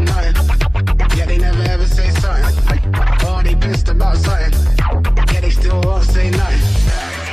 about nothing. Yeah, they never ever say something. Oh, they pissed about something. Yeah, they still won't say nothing.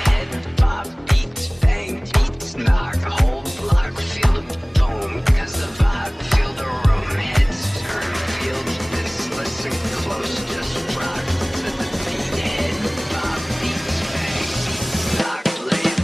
Head pop, beats, bang, beats, knock, whole block, feel the boom, cause the vibe, feel the room, heads turn, feel this, listen close, just rock to the beat. Head pop, beats, bang, beats, knock, play it.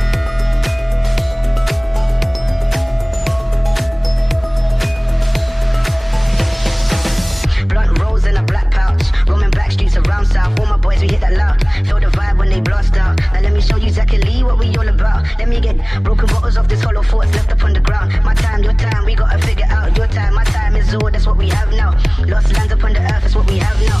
Blunt rolls in a black pouch, roaming back streets around south. All my boys, we hit that loud. Feel the vibe when they blast out. Now let me show you exactly what we all about. Let me get broken bottles off this hollow thoughts left upon the ground. My time, your time, we gotta figure out. Your time, my time is all, that's what we have now. Lost lands upon the earth, that's what we have now.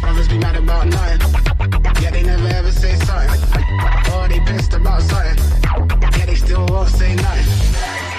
Brothers be mad about nothing. Yeah, they never ever say something. Oh, they pissed about something. Yeah, they still won't say nothing.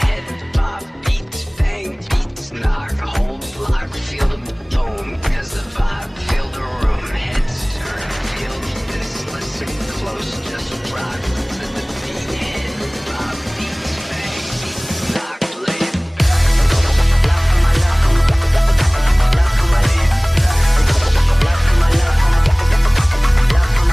Head pop, beats, bang, beats, knock, whole block, feel the boom, cause the vibe, feel the room, heads turn, feel this, listen close, just rock to the beat. Head pop, beats, bang, beats, knock, play it.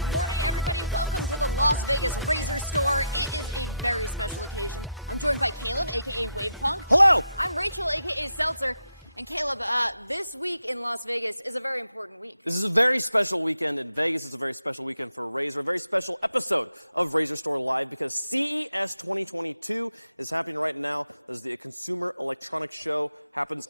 Good morning, everybody. Welcome to the Las Vegas RazerStore. It is a very special occasion. I'm joined by Caleb, aka Wavepunk. Hello. I'm Rachel, aka Seltzer. And Caleb, this week in Las Vegas is a very important week. This is a very special weekend in Vegas. It's a very special weekend for Razer. A very special episode of RazerStore Live because CES 2022 is happening right now. This is the Consumer Electronics Show. Happens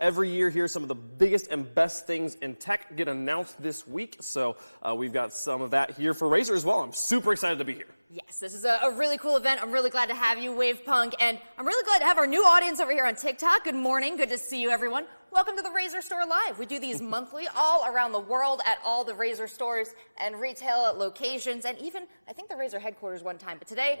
every year here. Some of the biggest and best things in tech get announced this week. So we've got some of that here for Razer as well. I'm super excited to be here. Yes, this is a really cool event. I'm really glad to have you, Wavepunk. And I'm really glad to have our new audience over here on TikTok. Good morning. Good to see you, everyone. Welcome to the RazerStore Live. We do these monthly all around the world at all the Razer stores and retail locations, and even, I think, the Razer headquarters one time. But today,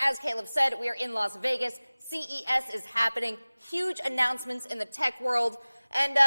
as Caleb said, we are in Las Vegas. CES is happening. Huge announcements in the tech world. And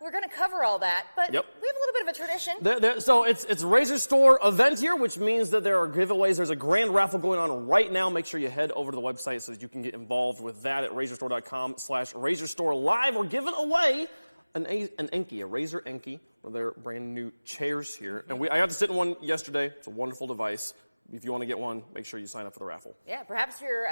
we're going to cover all that, but we have a little bit of a tradition. So it's a RazerStore event here, which means that there are giveaways. There's a grand raffle going on right now. Make sure you head over to the website so that you can get involved with that at razerstore.com/RazerStore Live. We're giving away an Enki, a Razer Enki, for their brand new chairs here. And I got to sit in one yesterday. It's a wonderful device. If you want to get one, make sure you sign up for the raffle. Yeah, perhaps you're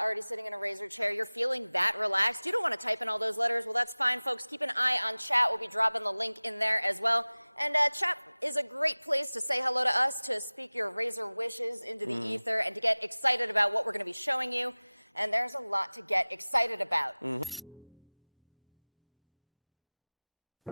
already sitting in a Razer chair. You're feeling that relaxed. You don't want to type in all those letters. Well, that's fine, folks. Keep an eye on chat. We'll be dropping the link in there as well. And chat is a great place to say hello to us, to speak your Razer wishes into the ether, and to get excited about what we're going to be showing you. And there's a lot to get excited about.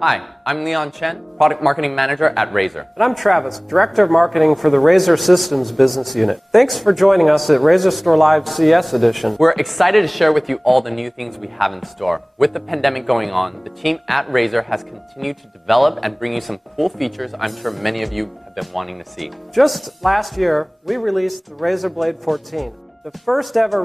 Hi, I'm Leon Chen, Product Marketing Manager at Razer. And I'm Travis, Director of Marketing for the Razer Systems Business Unit. Thanks for joining us at RazerStore Live CS Edition. We're excited to share with you all the new things we have in store. With the pandemic going on, the team at Razer has continued to develop and bring you some cool features I'm sure many of you have been wanting to see. Just last year, we released the Razer Blade 14. The first ever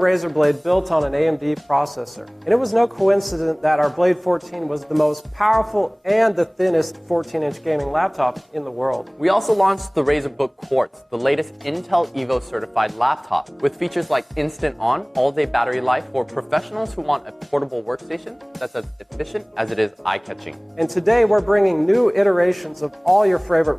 Razer Blade built on an AMD processor. And it was no coincidence that our Blade 14 was the most powerful and the thinnest 14-inch gaming laptop in the world. We also launched the Razer Book Quartz, the latest Intel Evo certified laptop, with features like instant on, all-day battery life for professionals who want a portable workstation that's as efficient as it is eye-catching. And today we're bringing new iterations of all your favorite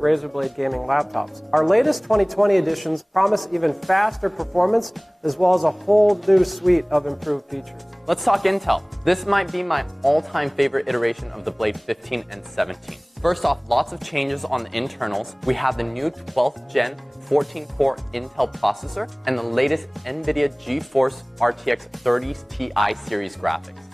Razer Blade gaming laptops. Our latest 2020 editions promise even faster performance as well as a whole new suite of improved features. Let's talk Intel. This might be my all-time favorite iteration of the Blade 15 and 17. First off, lots of changes on the internals. We have the new 12th gen 14-core Intel processor and the latest Nvidia GeForce RTX 30 Ti series graphics.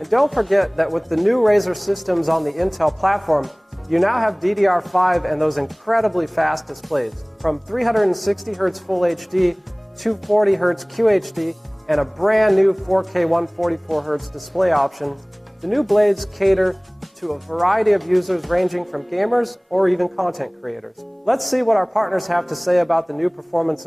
And don't forget that with the new Razer systems on the Intel platform, you now have DDR5 and those incredibly fast displays. From 360Hz Full HD, 240Hz QHD, and a brand new 4K 144Hz display option, the new blades cater to a variety of users ranging from gamers or even content creators. Let's see what our partners have to say about the new performance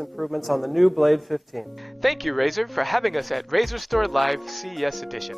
improvements on the new Blade 15. Thank you, Razer, for having us at RazerStore Live CES Edition.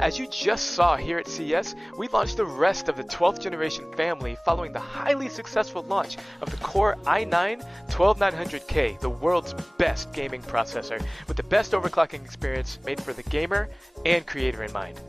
As you just saw here at CES, we launched the rest of the 12th generation family following the highly successful launch of the Core i9-12900K, the world's best gaming processor, with the best overclocking experience made for the gamer and creator in mind.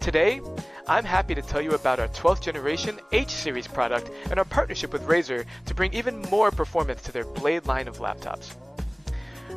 Today, I'm happy to tell you about our 12th generation H-series product and our partnership with Razer to bring even more performance to their Blade line of laptops.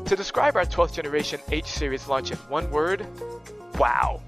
To describe our 12th generation H-series launch in one word, wow!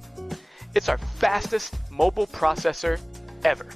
It's our fastest mobile processor ever.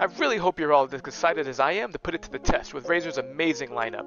I really hope you're all as excited as I am to put it to the test with Razer's amazing lineup.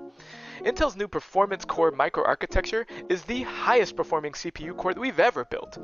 Intel's new Performance Core microarchitecture is the highest performing CPU core that we've ever built.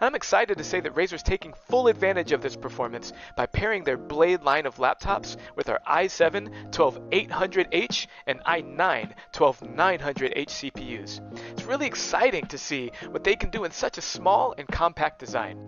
I'm excited to say that Razer's taking full advantage of this performance by pairing their Blade line of laptops with our i7-12800H and i9-12900H CPUs. It's really exciting to see what they can do in such a small and compact design.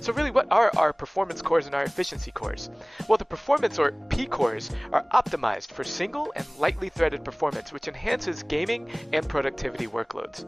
So really, what are our performance cores and our efficiency cores? Well, the performance or P cores are optimized for single and lightly threaded performance, which enhances gaming and productivity workloads.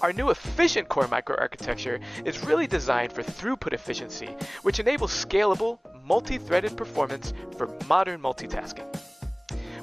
Our new efficient core microarchitecture is really designed for throughput efficiency, which enables scalable, multi-threaded performance for modern multitasking.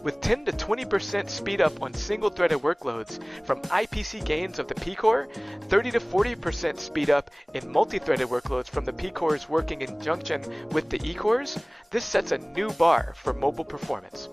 With 10 to 20% speed up on single-threaded workloads from IPC gains of the P-core, 30 to 40% speed up in multi-threaded workloads from the P-cores working in conjunction with the E-cores, this sets a new bar for mobile performance.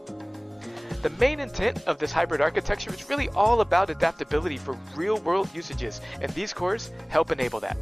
The main intent of this hybrid architecture is really all about adaptability for real-world usages, and these cores help enable that.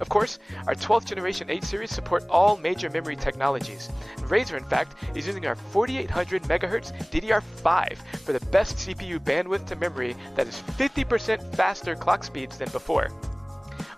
Of course, our 12th generation H series support all major memory technologies. Razer, in fact, is using our 4800 MHz DDR5 for the best CPU bandwidth to memory that is 50% faster clock speeds than before.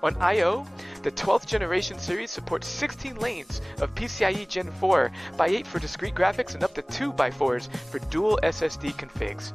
On I/O, the 12th generation series supports 16 lanes of PCIe Gen 4 x 8 for discrete graphics and up to 2 x 4s for dual SSD configs.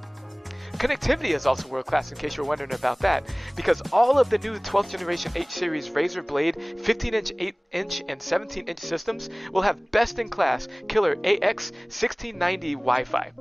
Connectivity is also world-class, in case you're wondering about that, because all of the new 12th generation H-series Razer Blade 15-inch, 8-inch, and 17-inch systems will have best-in-class killer AX1690 Wi-Fi.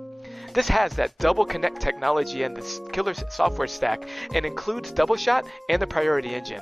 This has that double connect technology and the killer software stack and includes double shot and the priority engine.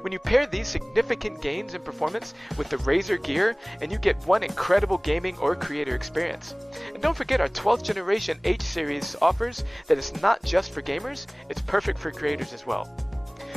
When you pair these significant gains in performance with the Razer gear, and you get one incredible gaming or creator experience. And don't forget our 12th generation H series offers that it's not just for gamers, it's perfect for creators as well.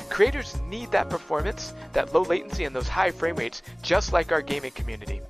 Creators need that performance, that low latency, and those high frame rates, just like our gaming community.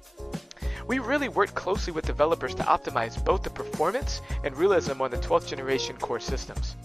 We really worked closely with developers to optimize both the performance and realism on the 12th generation core systems.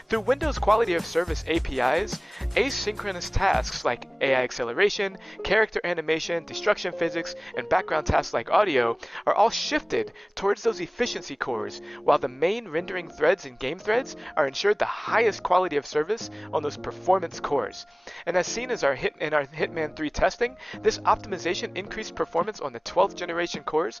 Through Windows Quality of Service APIs, asynchronous tasks like AI acceleration, character animation, destruction physics, and background tasks like audio are all shifted towards those efficiency cores, while the main rendering threads and game threads are ensured the highest quality of service on those performance cores. And as seen as in our Hitman 3 testing, this optimization increased performance on the 12th generation cores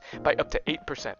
by up to 8%.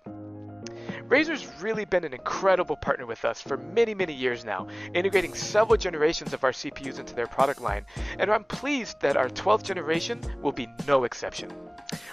Razer's really been an incredible partner with us for many, many years now, integrating several generations of our CPUs into their product line, and I'm pleased that our 12th generation will be no exception.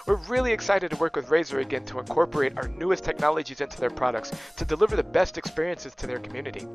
We're really excited to work with Razer again to incorporate our newest technologies into their products to deliver the best experiences to their community.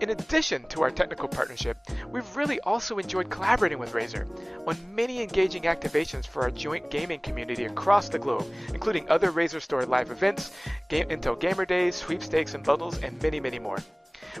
In addition to our technical partnership, we've really also enjoyed collaborating with Razer on many engaging activations for our joint gaming community across the globe, including other RazerStore live events, Intel Gamer Days, sweepstakes and bundles, and many, many more.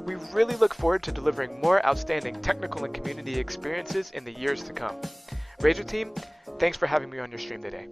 We really look forward to delivering more outstanding technical and community experiences in the years to come. Razer team, thanks for having me on your stream today.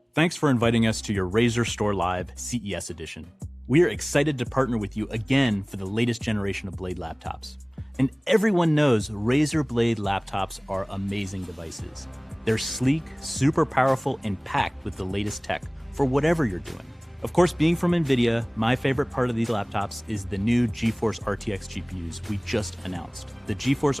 Thanks for inviting us to your RazerStore Live CES edition. We are excited to partner with you again for the latest generation of Blade laptops. And everyone knows Razer Blade laptops are amazing devices. They're sleek, super powerful, and packed with the latest tech for whatever you're doing. Of course, being from Nvidia, my favorite part of these laptops is the new GeForce RTX GPUs we just announced, the GeForce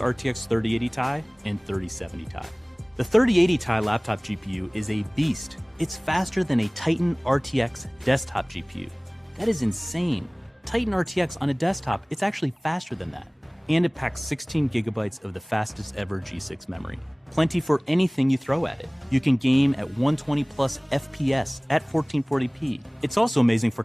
RTX 3080 Ti and 3070 Ti. The 3080 Ti laptop GPU is a beast. It's faster than a Titan RTX desktop GPU. That is insane. Titan RTX on a desktop, it's actually faster than that. And it packs 16 gigabytes of the fastest ever G6 memory. Plenty for anything you throw at it. You can game at 120 plus FPS at 1440p. It's also amazing for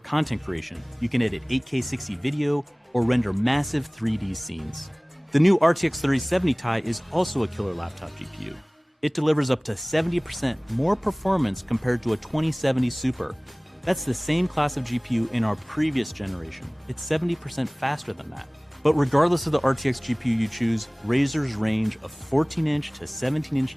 content creation. You can edit 8K 60 video or render massive 3D scenes. The new RTX 3070 Ti is also a killer laptop GPU. It delivers up to 70% more performance compared to a 2070 Super. That's the same class of GPU in our previous generation. It's 70% faster than that. But regardless of the RTX GPU you choose, Razer's range of 14-inch to 17-inch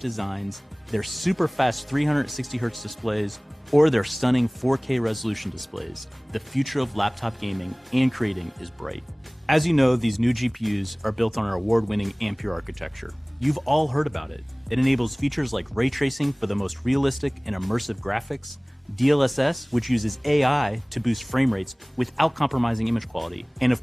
designs, their super fast 360Hz displays, or their stunning 4K resolution displays, the future of laptop gaming and creating is bright. As you know, these new GPUs are built on our award-winning Ampere architecture. You've all heard about it. It enables features like ray tracing for the most realistic and immersive graphics, DLSS, which uses AI to boost frame rates without compromising image quality, and of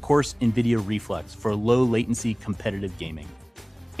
course, NVIDIA Reflex for low latency competitive gaming.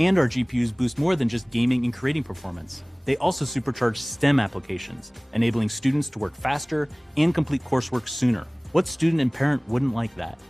And our GPUs boost more than just gaming and creating performance. They also supercharge STEM applications, enabling students to work faster and complete coursework sooner. What student and parent wouldn't like that?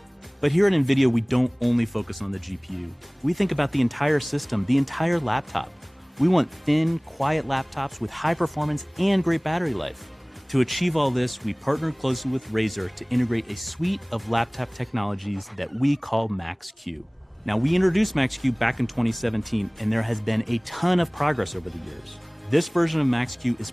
But here at NVIDIA, we don't only focus on the GPU. We think about the entire system, the entire laptop. We want thin, quiet laptops with high performance and great battery life. To achieve all this, we partnered closely with Razer to integrate a suite of laptop technologies that we call Max-Q. Now, we introduced Max-Q back in 2017, and there has been a ton of progress over the years. This version of Max-Q is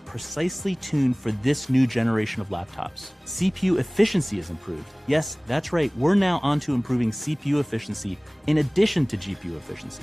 precisely tuned for this new generation of laptops. CPU efficiency is improved. Yes, that's right, we're now onto improving CPU efficiency in addition to GPU efficiency.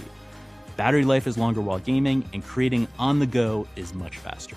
Battery life is longer while gaming, and creating on the go is much faster.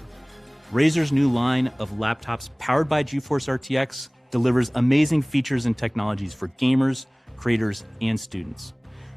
Razer's new line of laptops powered by GeForce RTX delivers amazing features and technologies for gamers, creators, and students.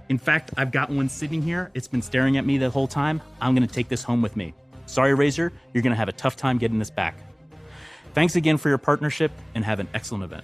In fact, I've got one sitting here. It's been staring at me the whole time. I'm gonna take this home with me. Sorry, Razer, you're gonna have a tough time getting this back. Thanks again for your partnership, and have an excellent event.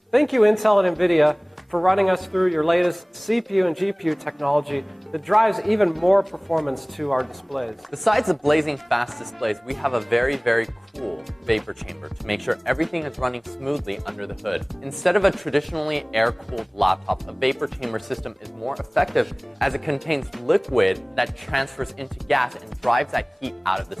Thank you, Intel and Nvidia, for running us through your latest CPU and GPU technology that drives even more performance to our displays. Besides the blazing fast displays, we have a very, very cool vapor chamber to make sure everything is running smoothly under the hood. Instead of a traditionally air-cooled laptop, a vapor chamber system is more effective as it contains liquid that transfers into gas and drives that heat out of the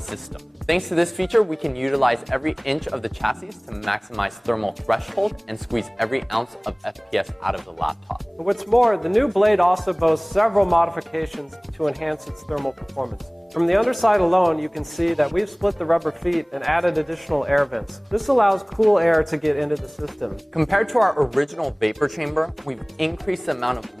system. Thanks to this feature, we can utilize every inch of the chassis to maximize thermal threshold and squeeze every ounce of FPS out of the laptop. What's more, the new blade also boasts several modifications to enhance its thermal performance. From the underside alone, you can see that we've split the rubber feet and added additional air vents. This allows cool air to get into the system. Compared to our original vapor chamber, we've increased the amount of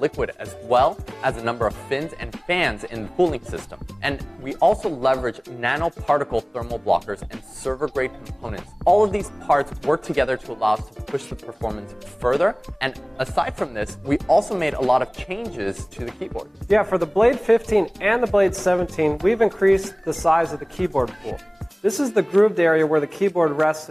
liquid as well as the number of fins and fans in the cooling system. And we also leverage nanoparticle thermal blockers and server-grade components. All of these parts work together to allow us to push the performance further. And aside from this, we also made a lot of changes to the keyboard. Yeah, for the Blade 15 and the Blade 17, we've increased the size of the keyboard pool. This is the grooved area where the keyboard rests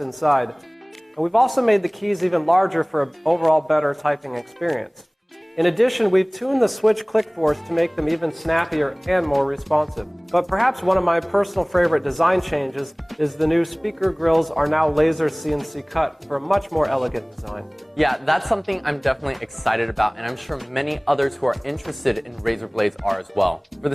inside. And we've also made the keys even larger for an overall better typing experience. In addition, we've tuned the switch click force to make them even snappier and more responsive. But perhaps one of my personal favorite design changes is the new speaker grills are now laser CNC cut for a much more elegant design. Yeah, that's something I'm definitely excited about, and I'm sure many others who are interested in Razer blades are as well. For the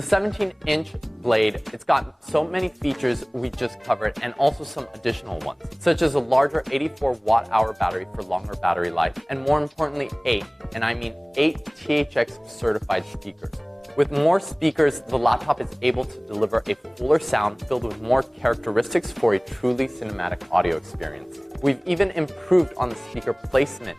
17-inch blade, it's got so many features we just covered, and also some additional ones, such as a larger 84 watt-hour battery for longer battery life, and more importantly, 8 THX certified speakers. With more speakers, the laptop is able to deliver a fuller sound filled with more characteristics for a truly cinematic audio experience. We've even improved on the speaker placement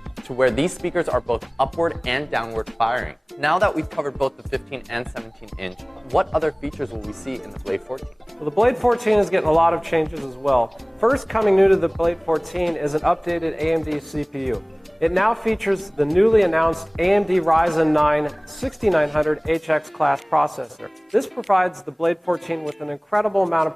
to where these speakers are both upward and downward firing. Now that we've covered both the 15 and 17-inch, what other features will we see in the Blade 14? Well, the Blade 14 is getting a lot of changes as well. First, coming new to the Blade 14 is an updated AMD CPU. It now features the newly announced AMD Ryzen 9 6900HX class processor. This provides the Blade 14 with an incredible amount of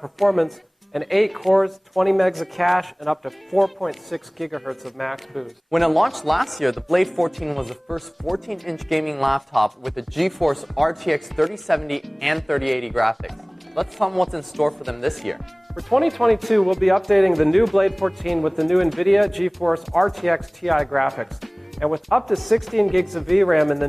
performance and 8 cores, 20 megs of cache, and up to 4.6 gigahertz of max boost. When it launched last year, the Blade 14 was the first 14-inch gaming laptop with the GeForce RTX 3070 and 3080 graphics. Let's tell them what's in store for them this year. For 2022, we'll be updating the new Blade 14 with the new Nvidia GeForce RTX Ti graphics, and with up to 16 gigs of VRAM in the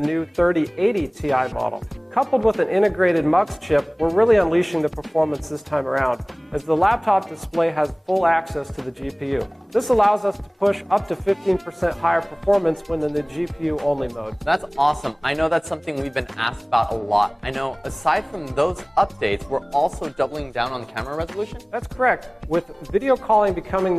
new 3080 Ti model. Coupled with an integrated MUX chip, we're really unleashing the performance this time around, as the laptop display has full access to the GPU. This allows us to push up to 15% higher performance when in the GPU-only mode. That's awesome. I know that's something we've been asked about a lot. I know aside from those updates, we're also doubling down on camera resolution. That's correct. With video calling becoming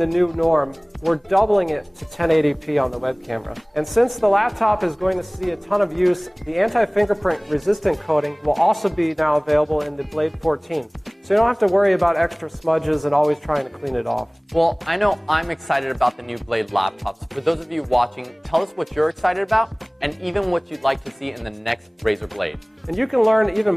the new norm, we're doubling it to 1080p on the web camera. And since the laptop is going to see a ton of use, the anti-fingerprint resistant coating will also be now available in the Blade 14. So you don't have to worry about extra smudges and always trying to clean it off. Well, I know I'm excited about the new Blade laptops. For those of you watching, tell us what you're excited about and even what you'd like to see in the next Razer Blade. And you can learn even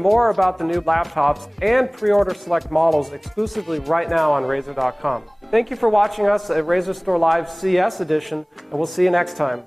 more about the new laptops and pre-order select models exclusively right now on Razer.com. Thank you for watching us at RazerStore Live CES Edition, and we'll see you next time.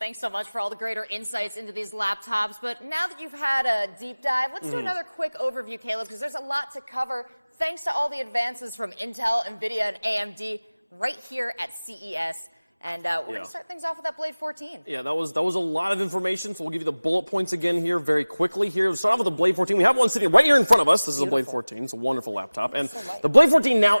Thanks so much for all the greater insights into these laptops. But now that you've had a deep dive, let's do another quick overview, Caleb, because there's a lot to cover thanks to all the advances from Intel, Nvidia, and AMD right here at CES. And we're going to start things off with that Blade 14. Yeah, that was a lot of information, so we'll give you the bullet points again here very quickly. Here, we'll start off with the Blade 14. We have one sitting right here in front of us. This is a Blade 14. It's a wonderful laptop. And the Blade 14 now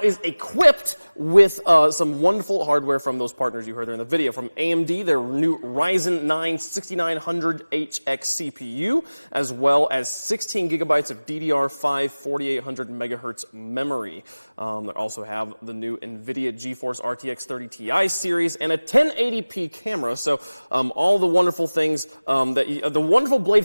is equipped with some wonderful hardware from those partners you heard there in the video. From AMD, their new Ryzen 9 6900HX CPU, as well as 16 gigabytes of DDR5 4800 megahertz memory. They also have the new Nvidia GeForce RTX 30 Ti series and a 1080p camera, so all the wonderful things the wonderful Blade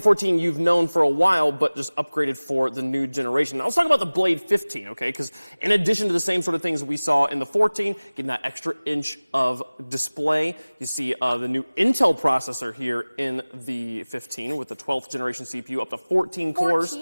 14 you've known for a while, but just upgraded for the new generation. Now let's talk about the Blade 15, okay? Because in addition to the same sort of things we saw in the 14, getting that extra inch of display, you see the new Intel processor here in the 15 with the 12th generation CPU, up to 14 cores.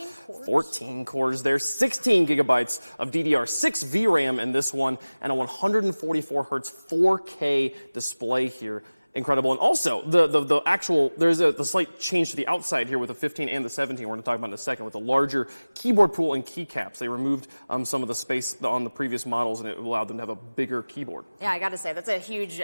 14 cores there, 16 gigabytes of DDR6 VRAM in this one, and a 144 hertz 4K display here. Incredible. And also, the actual, there's the slight change to the outside here with the 15 and the 17, we're going to talk about in a second, with the larger keyboard pool and keycaps. They removed some of the space on the previous models, and it allowed them to have a bigger keyboard. Yeah, I got to say, that's a huge,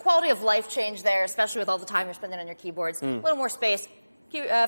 quality of life change there, especially with all the time you're spending on your keyboards. A little more space.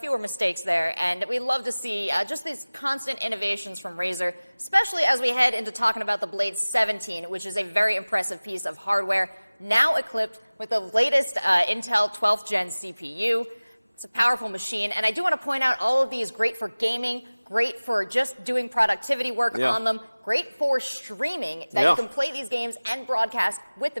Fewer mistakes there, and we love to see just these constant innovations from Razer, especially as we head into talking about the Blade 17, which is a very impressive piece of hardware, now equipped with the latest Intel 12th Gen CPU. It's a powerful machine, and I do want to point out all of these great for gaming, great for just doing productivity work on them, great for streaming, that you can play these games and broadcast with the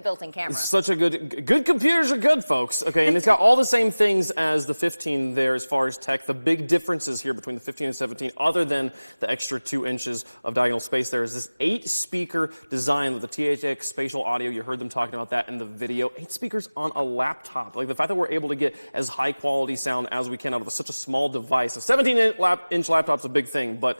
built-in camera. It's such a good computers are good, folks. Okay, and it's got all the same things as the 15 there as far as tech. The big differences here between the 15 and 17, other than the extra 2 inches of diagonal space there, is this 8-speaker design with the THX spatial audio. You heard them talking about that in the video. 8 speakers on a laptop. Like the fact that we're able to get as high quality sound as we can out of such a small device. A 17-inch laptop's a big thing, but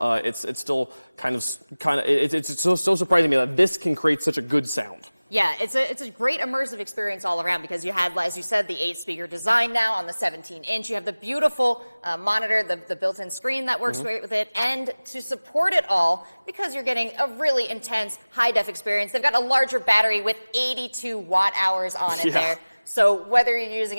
it's still it's so surprising to me that this can create such a good sound. Yeah, it's a great immersive experience all around, because you have, as you said, the 8-speaker design now on the 17-inch. You have the beautiful monitor, the built-in screen that works great with it, and to support it all, because you're getting a really intense high-def experience, they've got a larger battery with 82 watt-hours on it there. So whether you're using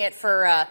it for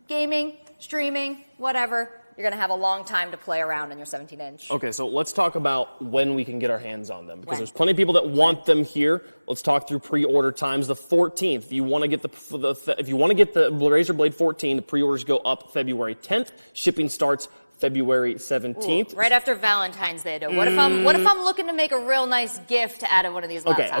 gaming, streaming, whatever, you're going to have a long time to play around in your 17-inch. Okay, so let's talk about when we can get our hands on them, because there's plenty of people that want them here. Let's talk through pre-order times. The 14th, if you want to get the Razer Blade 14, the pre-orders go up February 10th. Shipping starts February 17th. Ooh, right after Valentine's Day, though. What if I'm looking to make a real nice gift out of one of these laptops?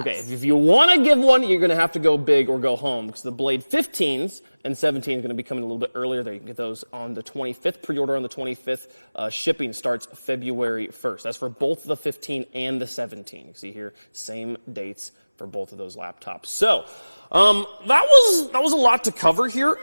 Okay. If you want to give one, you're going to have to go big or go home, because the Blade 15s and 17 is going to be coming a little bit earlier. There, you can get those on the 25th. Pre-order on the 25th. Shipping starts February 1st. That's for both the 15 and the 17. You see here, same dates for both of those laptops. So that was a lot to cover here.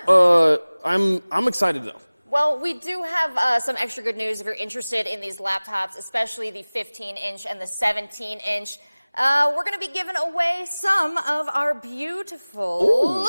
I'm excited though. Well, we do have some extra good news if you're interested in these laptops, especially the 15-inch and the 17-inch. We're going to be giving away some of our beautiful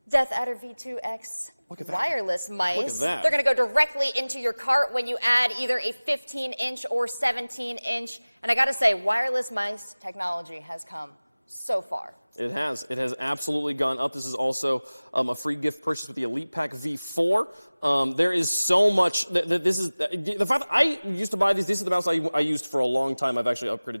Death Adder V2X wireless mice. They're going to go directly into your cart when you add either a 15-inch or 17-inch. And I got to say, wireless mice technology has come so far. It has. It has absolutely gone up. This is also a free gift purchase with the Elite Pack V4. There is so much. This is the fact that I used to buy these. This is the mouse I used for a long time. I've actually upgraded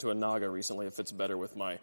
to a Naga recently. It fits better with my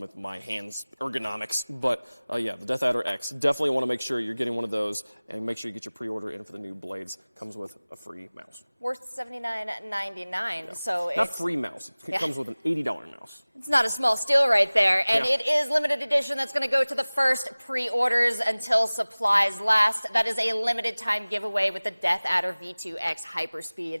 hands ergonomics. But yeah, the Death Adder X. Definitely want to make sure you're getting one of those, and make sure you get your pre-order in for the new blades. Comes with a free mouse. Worth $79.99. So not it's free mouse. It comes with an $80 mouse. It's not a small steal right there, and it is limited edition. That's going to go to the first pre-orders until supplies last. That is a limited time giveaway with the Death Adder V2X Hyperspeed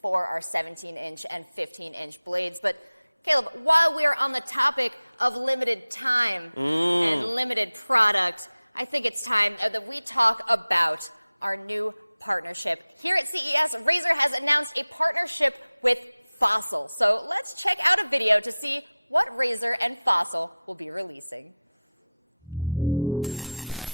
for our 17-inch and 15-inch blades. But Caleb, while we are on the topic of limited time and limited product, I think it's time that we talk about our new partnership. Here at CES, Razer has announced a partnership with Fossil. So let's check out a video to see what Razer and Fossil will be releasing.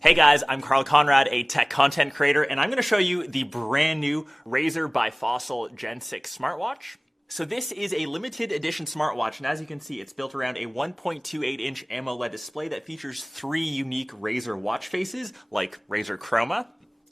Hey guys, I'm Carl Conrad, a tech content creator, and I'm going to show you the brand new Razer by Fossil Gen 6 smartwatch. So this is a limited edition smartwatch, and as you can see, it's built around a 1.28-inch AMOLED display that features 3 unique Razer watch faces, like Razer Chroma.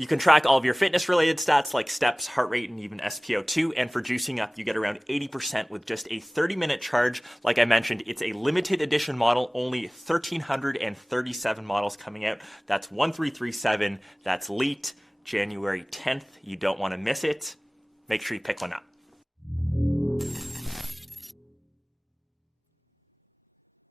You can track all of your fitness-related stats like steps, heart rate, and even SpO2, and for juicing up, you get around 80% with just a 30-minute charge. Like I mentioned, it's a limited edition model, only 1,337 models coming out. That's 1337, that's late, January 10th. You don't want to miss it. Make sure you pick one up.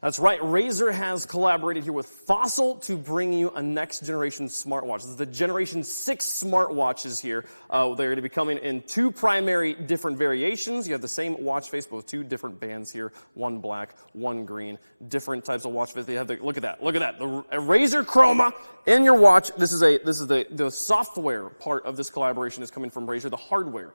That's right, Razer has collaborated here with Fossil to bring you a next generation smartwatch. This is the Generation 6 smartwatches here. They're going to be coming in 2 primary different variations. You have the same watch face, but with 2 different bands here, one black, one green, different types of watch face. They have the, look at that, the Razer Chroma in your watch. This is the software part of this collaboration is coming from Razer, the hardware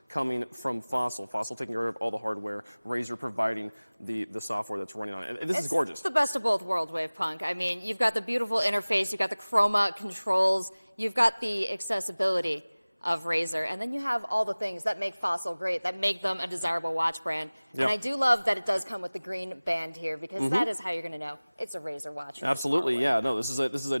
coming from Fossil. Fossil taking care of all the hardware, Razer providing the software that's running on it. And this is gorgeous. It's the best of both worlds, Wave Punk. I mean, you've got the beautiful interface, you've got the Chroma controls, you've got the accessibility of Razer, and then you have all the things that make Fossil great, that make them a desirable watch brand. Yeah. And I do love that it does come with the green band here, because that is how you're going to know it's a Razer watch. Absolutely, yeah. No, this is a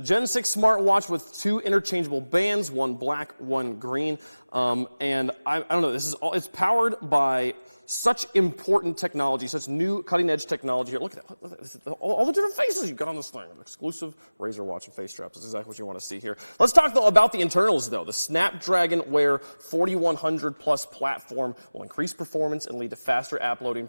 Gen 6 smartwatch with 2 interchangeable bands, one black, one green. And I don't know, it's powered by such important technology, such new cutting-edge technology here. Look at that, all the different faces you've got on this thing. An exclusive Razer watch and face straps. That's exactly what you want to see here. Let's talk though about the internals though. The Snapdragon Wear 4100 Plus platform will increase performance and lead to faster app loading,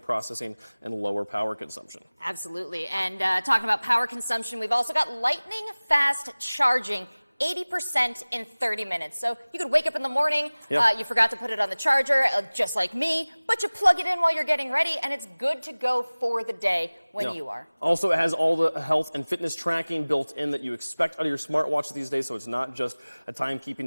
processing, and lower power consumption. Absolutely, and talking about power consumption, we've also got lightning fast charging. 80% in 30 minutes. So you could wake up in the morning, you forgot to put it on the charger, just like me, but you plug it in while you're getting ready, and it's good to go for the day when you are. Also, it has all the health and fitness tracking built in that you expect out of your smartwatch these days, so it's not just a timekeeping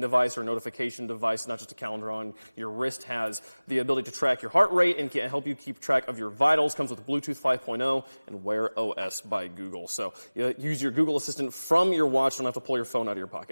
device or a notification device, not just a calendar on. Your wrist has the ability to track your heart rate and can help you keep track of your vitals. Comes with Bluetooth 5.0 and Wear OS by Google. So you use your Google Assistant from your watch, don't have to pull your phone out of your pocket.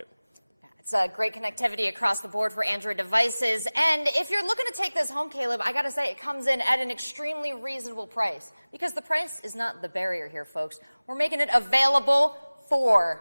It's a great connectivity across the board for Android devices. And if you're looking to take this home, Caleb, I gotta say it comes in at an extremely reasonable price, because the price is not the barrier here, folks. We're making it available for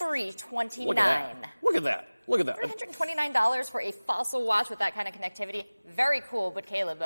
$329. Look at that. Look at that. Look at that. $329 for a Fossil watch with that kind of connectivity. Very cool, but Caleb,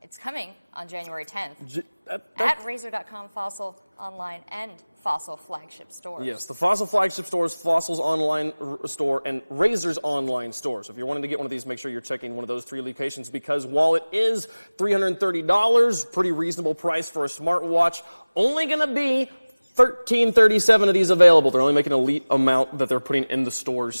it's coming on January 10th at Razer.com, Fossil online, and Fossil flagship stores. Yes, the Fossil flagship stores, Fossil's online store, and Razer's online store. So if you're wanting to get one of these, make sure you're checking one of those 3 locations, because while it is $330, pretty reasonable price for a smartwatch, only going to be 1,337 of these available. They're only making an elite amount that they're putting in the stores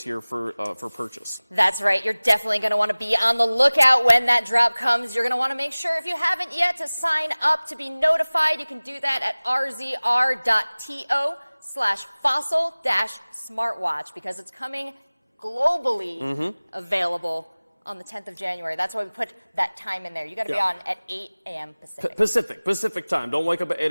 here for purchase. That's right. You're definitely going to want to be on the lookout when that drop comes. You're going to want to make sure, if you haven't yet, to sign up to be notified. You can do that at rzr.to/fossil-smartwatch, because it's coming globally available on the 10th of January. That's why we put that time in there. You got to be on at 8 a.m. Pacific. Pacific time. Don't wake up at 8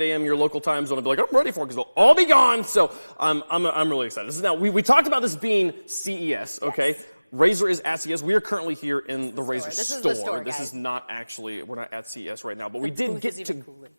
a.m. your local time zone and be like, I'm ready for it, because they'll all be gone. So I'm really excited. This is now, we talked about this being CES, okay? Yes. Razer is at CES. We are currently here in the Razer store. This is not actually, we're not at CES right now, but we did get to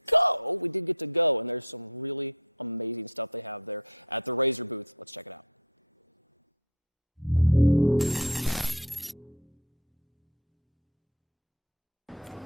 go. We did get to go, and there's some really amazing stuff they have there at the Razer booth. Let's check it out.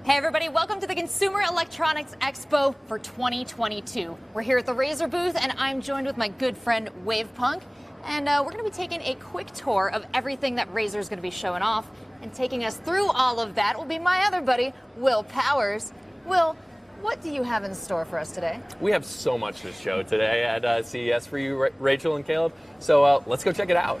Hey everybody, welcome to the Consumer Electronics Expo for 2022. We're here at the Razer booth, and I'm joined with my good friend Wavepunk, and we're going to be taking a quick tour of everything that Razer's going to be showing off, and taking us through all of that will be my other buddy, Will Powers. Will, what do you have in store for us today? We have so much to show today at CES for you, Rachel and Caleb. So let's go check it out.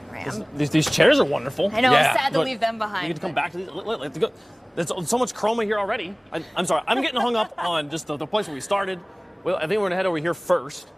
These chairs are wonderful. I know, I'm sad to leave them behind. We get to come back to these. Let's go. There's so much chroma here already. I'm sorry. I'm getting hung up on just the place where we started. Well, I think we're going to head over here first.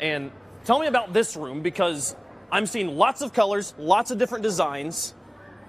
And tell me about this room, because I'm seeing lots of colors, lots of different designs.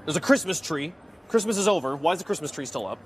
There's a Christmas tree. Christmas is over. Why is the Christmas tree still up?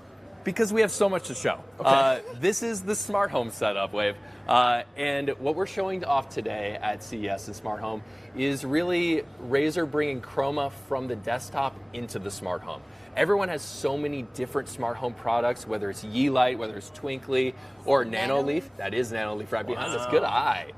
Because we have so much to show. Okay. This is the smart home setup, Wave. And what we're showing off today at CES in Smart Home is really Razer bringing chroma from the desktop into the smart home. Everyone has so many different smart home products, whether it's Yeelight, whether it's Twinkly, or Nanoleaf. That is Nanoleaf right behind us. Good eye.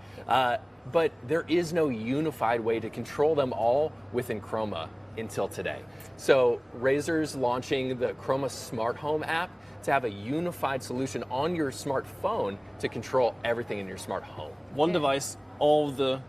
But there is no unified way to control them all within chroma until today. So Razer's launching the Chroma Smart Home app to have a unified solution on your smartphone to control everything in your smart home. One device, all the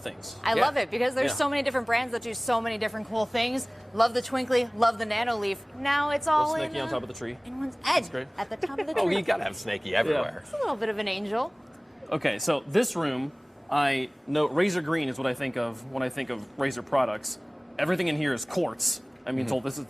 things. I love it, because there's so many different brands that do so many different cool things. Love the Twinkly, love the Nanoleaf. Now it's all in Snaky on top of the tree. In one's edge at the top of the tree. Oh, you gotta have Snaky everywhere. It's a little bit of an angel. Okay, so this room, I know Razer Green is what I think of when I think of Razer products. Everything in here is quartz. I mean, this is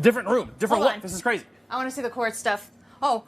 different room, different look. This is crazy. I want to see the quartz stuff. Oh,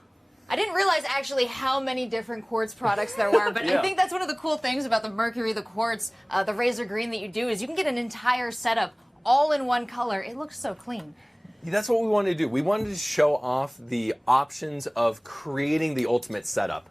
I didn't realize actually how many different quartz products there were, but I think that's one of the cool things about the Mercury, the quartz, the Razer Green that you do, is you can get an entire setup all in one color. It looks so clean. That's what we wanted to do. We wanted to show off the options of creating the ultimate setup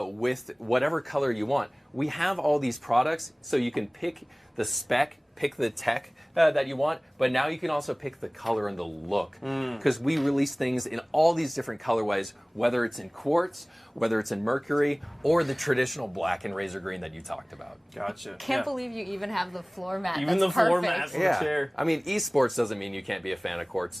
with whatever color you want. We have all these products, so you can pick the spec, pick the tech that you want, but now you can also pick the color and the look, because we release things in all these different colorways, whether it's in quartz, whether it's in Mercury, or the traditional black and Razer Green that you talked about. Gotcha. Can't believe you even have the floor mat. Even That's the floor perfect. mat for the chair. I mean, esports doesn't mean you can't be a fan of quartz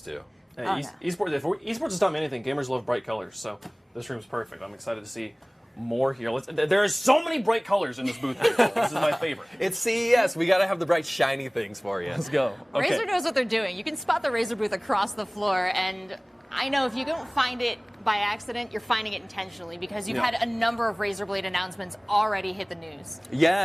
too. Hey, esports has taught me anything. Gamers love bright colors, so this room's perfect. I'm excited to see more here. There are so many bright colors in this booth. This is my favorite. It's CES. We got to have the bright, shiny things for you. Let's go. Okay. Razer knows what they're doing. You can spot the Razer booth across the floor, and I know if you don't find it by accident, you're finding it intentionally, because you've had a number of Razer Blade announcements already hit the news. Yeah,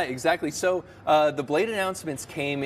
exactly. So the Blade announcements came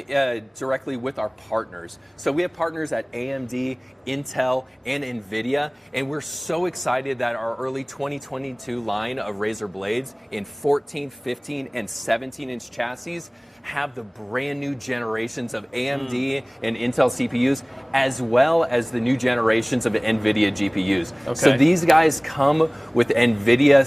directly with our partners. So we have partners at AMD, Intel, and Nvidia, and we're so excited that our early 2022 line of Razer Blades in 14, 15, and 17-inch chassis have the brand new generations of AMD and Intel CPUs, as well as the new generations of Nvidia GPUs. Okay. So these guys come with Nvidia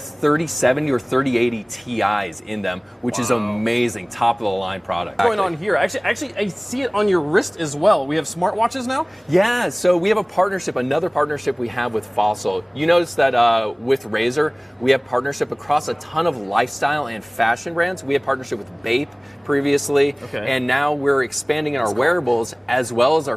3070 or 3080 Ti's in them, which is amazing, top of the line product. What's going on here? Actually, I see it on your wrist as well. We have smartwatches now? Yeah, so we have a partnership, another partnership we have with Fossil. You notice that with Razer, we have partnership across a ton of lifestyle and fashion brands. We have partnership with Bape previously. previously. Okay. And now we're expanding in our wearables as well as our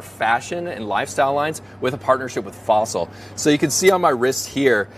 fashion and lifestyle lines with a partnership with Fossil. So you can see on my wrist here,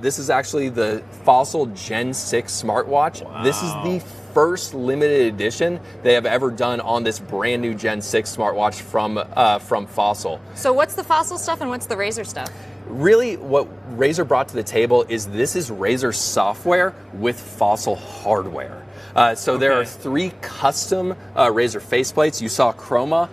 this is actually the Fossil Gen 6 smartwatch. Wow. This is the first limited edition they have ever done on this brand new Gen 6 smartwatch from Fossil. So what's the Fossil stuff and what's the Razer stuff? Really, what Razer brought to the table is this is Razer software with Fossil hardware. So there are 3 custom Razer faceplates. You saw Chroma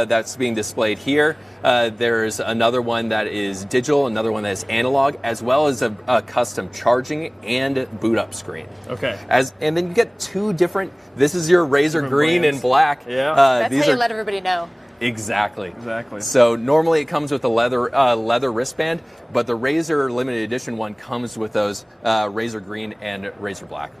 that's being displayed here. There's another one that is digital, another one that is analog, as well as a custom charging and boot up screen. Okay. And then you get 2 different. This is your Razer green brands. and black. Yeah. That's how you let everybody know. Exactly. Exactly. So normally it comes with a leather wristband, but the Razer limited edition one comes with those Razer green and Razer black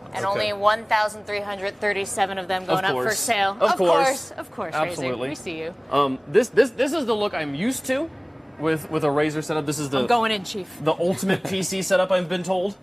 ones. And only 1,337 of them going up for sale. Of course. Razer. Absolutely. We see you. This is the look I'm used to with a Razer setup. This is I'm going in, Chief. the ultimate PC setup, I've been told.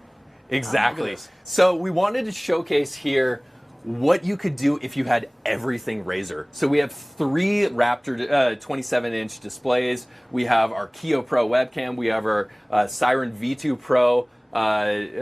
Exactly. So we wanted to showcase here what you could do if you had everything Razer. So we have 3 Raptor 27-inch displays. We have our Kio Pro webcam. We have our Siren V2 Pro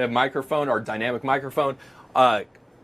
microphone, our dynamic microphone.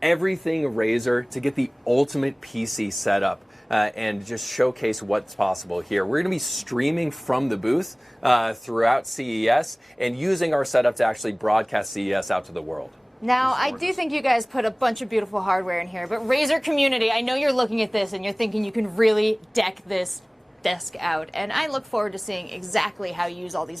Everything Razer to get the ultimate PC setup. And just showcase what's possible here. We're going to be streaming from the booth throughout CES and using our setup to actually broadcast CES out to the world. Now, I do think you guys put a bunch of beautiful hardware in here, but Razer community, I know you're looking at this and you're thinking you can really deck this desk out. And I look forward to seeing exactly how you use all these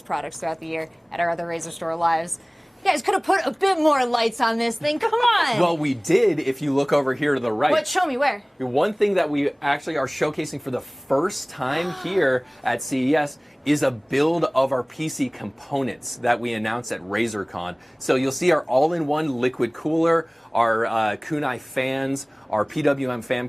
products throughout the year at our other RazerStore Lives. You guys could have put a bit more lights on this thing. Come on. Well, we did if you look over here to the right. What? Show me where. One thing that we actually are showcasing for the first time here at CES is a build of our PC components that we announced at RazerCon. So you'll see our all-in-one liquid cooler, our kunai fans, our PWM fan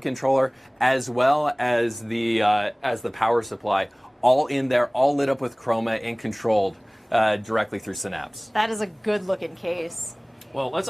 controller, as well as the power supply, all in there, all lit up with Chroma and controlled directly through Synapse. That is a good-looking case. Well,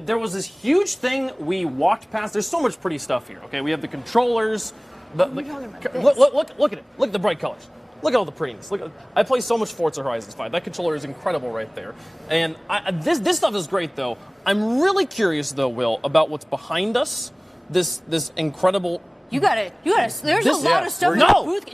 there was this huge thing we walked past. There's so much pretty stuff here. Okay, we have the controllers. Look at it. Look at the bright colors. Look at all the prettiness. I play so much Forza Horizon 5. That controller is incredible right there. And this stuff is great, though. I'm really curious, though, Will, about what's behind us. This incredible. You gotta. There's a lot of stuff in the booth.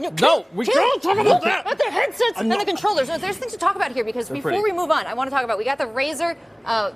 We can't talk about that. But the headsets and the controllers. No, there's things to talk about here because before we move on, I want to talk about. We got the Razer.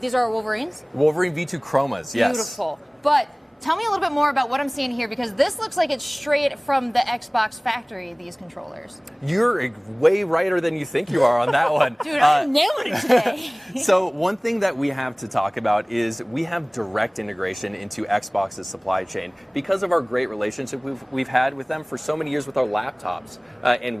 These are our Wolverines. Wolverine V2 Chromas. Yes. Beautiful. But tell me a little bit more about what I'm seeing here because this looks like it's straight from the Xbox factory. These controllers. You're way righter than you think you are on that one. Dude, I'm nailing it today. So one thing that we have to talk about is we have direct integration into Xbox's supply chain because of our great relationship we've had with them for so many years with our laptops and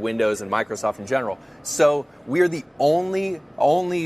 Windows and Microsoft in general. So we are the only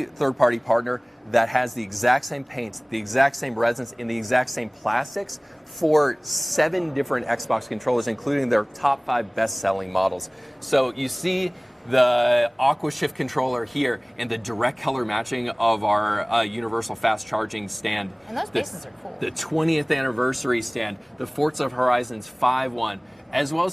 third-party partner that has the exact same paints, the exact same resins, and the exact same plastics for 7 different Xbox controllers, including their top 5 best-selling models. So you see the Aqua Shift controller here and the direct color matching of our universal fast charging stand. And those bases are cool. The 20th anniversary stand, the Forza Horizons 5 one, as well as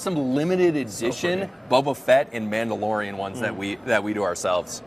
some limited edition Boba Fett and Mandalorian ones that we do ourselves.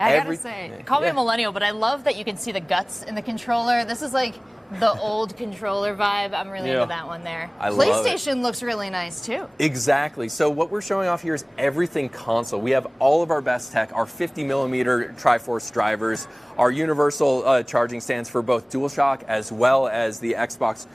I gotta say, call me a millennial, but I love that you can see the guts in the controller. This is like the old controller vibe. I'm really into that one there. PlayStation looks really nice too. Exactly. So what we're showing off here is everything console. We have all of our best tech, our 50mm Triforce drivers, our universal charging stands for both DualShock as well as the Xbox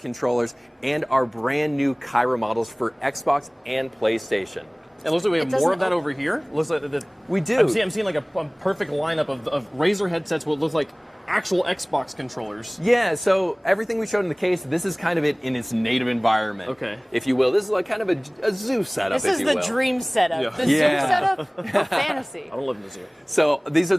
controllers, and our brand new Kyra models for Xbox and PlayStation. It looks like we have more of that over here. Looks like we do. I'm seeing like a perfect lineup of Razer headsets. What look like actual Xbox controllers. Yeah. So everything we showed in the case, this is kind of it in its native environment, if you will. This is like kind of a zoo setup. This is the dream setup. The zoo setup of fantasy. I don't live in the zoo. So these are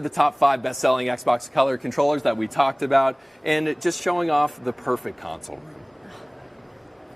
the top 5 best-selling Xbox color controllers that we talked about, and just showing off the perfect console room.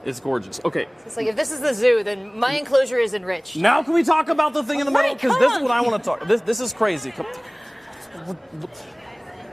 It's gorgeous. Okay. It's like if this is the zoo, then my enclosure is enriched. Now can we talk about the thing in the middle? Because this is what I want to talk. This is crazy.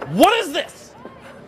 What is this?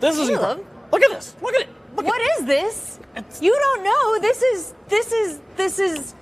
This is incredible. Look at this. Look at it. What is this? You don't know. This is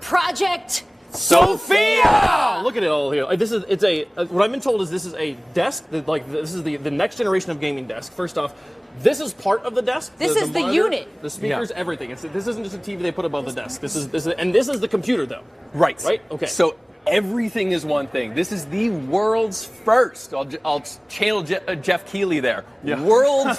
Project Sophia! Look at it all here. What I've been told is this is a desk, this is the next generation of gaming desk. First off, this is part of the desk. This is the monitor, unit. The speakers, everything. This isn't just a TV they put above the desk. This is the computer though. Right. Right? Okay. So everything is one thing. This is the world's first. I'll channel Jeff Keighley there. Yeah. World's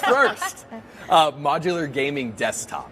first modular gaming desktop.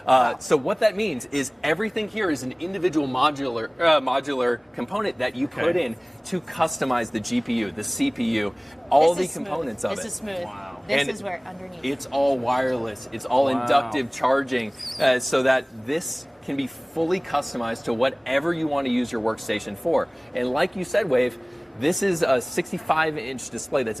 So what that means is everything here is an individual modular component that you put in to customize the GPU, the CPU, all the components of it. This is smooth. Wow. This is where underneath. It's all wireless. It's all inductive charging, so that this can be fully customized to whatever you want to use your workstation for. And like you said, Wave, this is a 65-inch display that's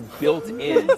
built in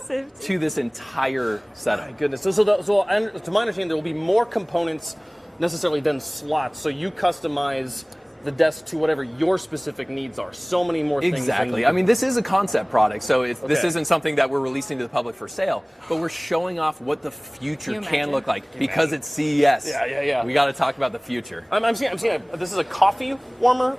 to this entire setup. My goodness. So to my understanding, there will be more components necessarily than slots. So you customize the desk to whatever your specific needs are. So many more things. Exactly. I mean, this is a concept product, so this isn't something that we're releasing to the public for sale, but we're showing off what the future can look like because it's CES. Yeah. We got to talk about the future. I'm seeing this is a coffee warmer,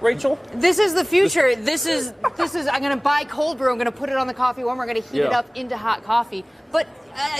Rachel. This is the future. This is. I'm gonna buy cold brew. I'm gonna put it on the coffee warmer. I'm gonna heat it up into hot coffee. But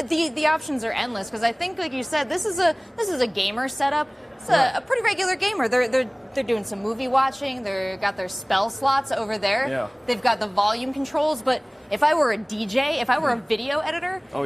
the options are endless because I think, like you said, this is a gamer setup. It's a pretty regular gamer. They're doing some movie watching. They've got their spell slots over there. Yeah. They've got the volume controls. But if I were a DJ, if I were a video editor, you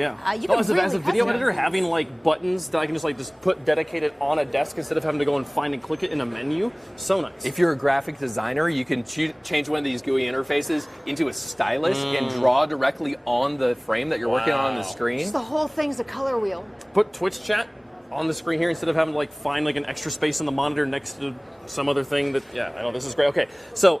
could as really a video customize editor, these. having like buttons that I can just put dedicated on a desk instead of having to go and find and click it in a menu, so nice. If you're a graphic designer, you can change one of these GUI interfaces into a stylus and draw directly on the frame that you're working on the screen. Just the whole thing's a color wheel. Put Twitch chat on the screen here instead of having to find an extra space on the monitor next to some other thing that, I know, this is great. Okay, so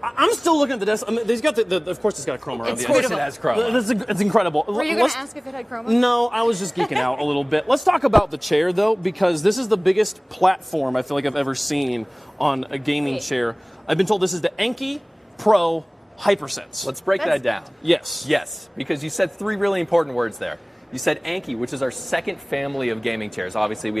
I'm still looking at the desk. I mean, they've got of course it's got chroma around the edge. Of course it has chroma. It's incredible. Were you going to ask if it had chroma? No, I was just geeking out a little bit. Let's talk about the chair, though, because this is the biggest platform I feel like I've ever seen on a gaming chair. I've been told this is the Enki Pro Hypersense. Let's break that down. Yes, because you said three really important words there. You said Enki, which is our second family of gaming chairs. Obviously, we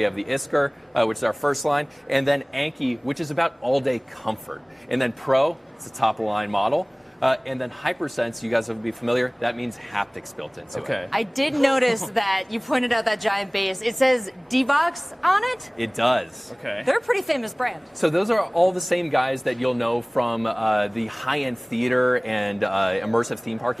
have the Isker, which is our first line, and then Enki, which is about all-day comfort. And then Pro, it's a top-of-the-line model. And then Hypersense, you guys will be familiar, that means haptics built into it. I did notice that you pointed out that giant base. It says D-Box on it. It does. Okay. They're a pretty famous brand. So those are all the same guys that you'll know from the high-end theater and immersive theme park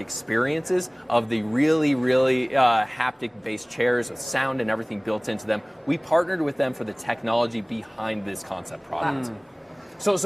experiences of the really, really haptic-based chairs with sound and everything built into them. We partnered with them for the technology behind this concept product. So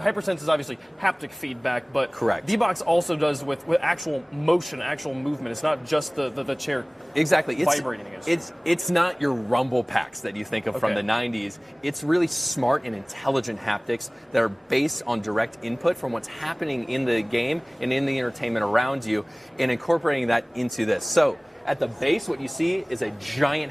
Hypersense is obviously haptic feedback, but correct. D-Box also does with actual motion, actual movement. It's not just the chair vibrating against It's not your rumble packs that you think of from the 90s. It's really smart and intelligent haptics that are based on direct input from what's happening in the game and in the entertainment around you and incorporating that into this. So at the base, what you see is a giant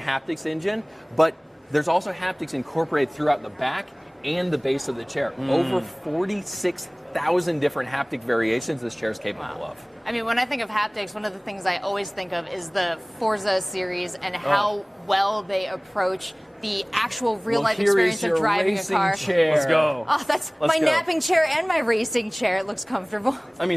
haptics engine, but there's also haptics incorporated throughout the back and the base of the chair. Over 46,000 different haptic variations this chair is capable of. I mean, when I think of haptics, one of the things I always think of is the Forza series and how well they approach the actual real-life experience of driving a car. Chair. Let's go. Oh, that's my napping chair and my racing chair. It looks comfortable. I mean,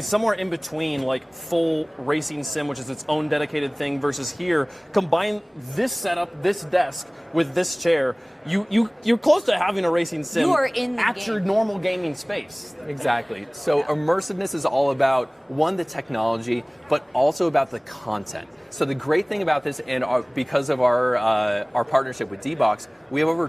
somewhere in between, full racing sim, which is its own dedicated thing, versus here, combine this setup, this desk, with this chair, you're close to having a racing sim You are in the at game. your normal gaming space. Exactly. So immersiveness is all about, one, the technology, but also about the content. So the great thing about this, and because of our partnership with D-Box, we have over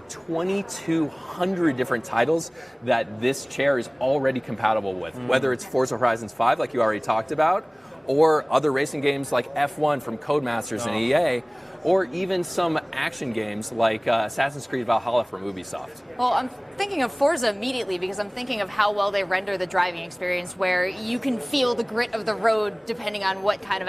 2,200 different titles that this chair is already compatible with, whether it's Forza Horizon 5, like you already talked about, or other racing games like F1 from Codemasters and EA, or even some action games like Assassin's Creed Valhalla from Ubisoft. Well, I'm thinking of Forza immediately because I'm thinking of how well they render the driving experience where you can feel the grit of the road depending on what kind of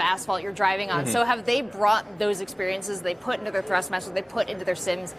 asphalt you're driving on. So have they brought those experiences they put into their Thrustmasters, they put into their sims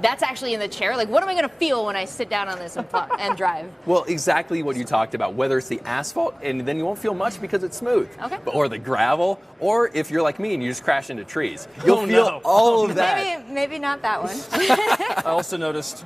that's actually in the chair. Like, what am I going to feel when I sit down on this and drive? Well, exactly what you talked about, whether it's the asphalt, and then you won't feel much because it's smooth. Okay. Or the gravel, or if you're like me and you just crash into trees. You'll feel all of that. Maybe not that one. I also noticed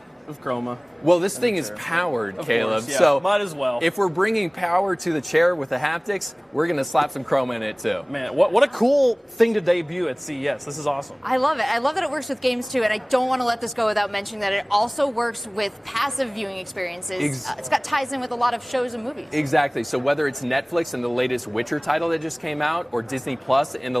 with chroma. Well, this thing is powered, Caleb. Course, yeah. So might as well. If we're bringing power to the chair with the haptics, we're going to slap some chroma in it too. Man, what a cool thing to debut at CES. This is awesome. I love it. I love that it works with games too, and I don't want to let this go without mentioning that it also works with passive viewing experiences. It's got ties in with a lot of shows and movies. Exactly. So whether it's Netflix and the latest Witcher title that just came out, or Disney Plus and the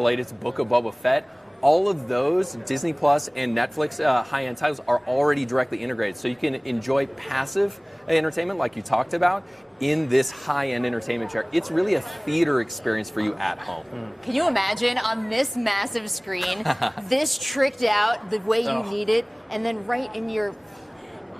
latest Book of Boba Fett, all of those Disney Plus and Netflix high-end titles are already directly integrated. So you can enjoy passive entertainment like you talked about in this high-end entertainment chair. It's really a theater experience for you at home. Can you imagine on this massive screen, this tricked out the way you need it, and then right in your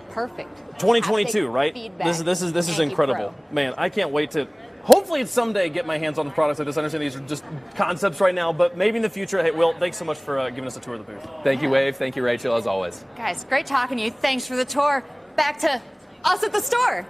perfect 2022, right? This is incredible. Man, I can't wait to hopefully someday get my hands on the products like this. I understand these are just concepts right now, but maybe in the future. Hey, Will, thanks so much for giving us a tour of the booth. Thank you, Wave. Thank you, Rachel, as always. Guys, great talking to you. Thanks for the tour. Back to us at the store.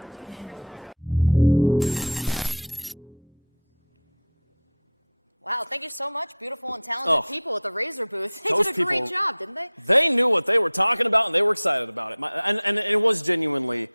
Wow, thank you so much, beautiful and talented people at the Razer booth. They did a great job, didn't they? They knew what they were talking about, and they were excited about it. And it was genuinely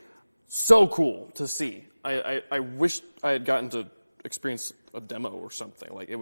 so cool to see. I wish I had gotten to experience a demo or something. Like I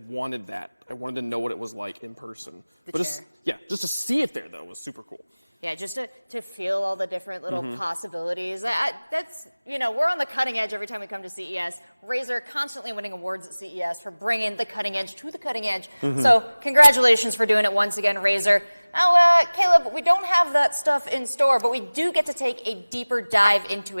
wanted that. I wanted to know what it was like in person. Just to see it there though was super cool. Yeah, just to feel all the different little possibilities. That's, we're on the cutting edge every time we come to CES. Razer constantly winning awards at CES for bringing the cutting edge to the cutting edge. So congratulations for doing it once again, Razer. Now, Caleb, we don't have that stuff in store, but we do get to take a deeper dive into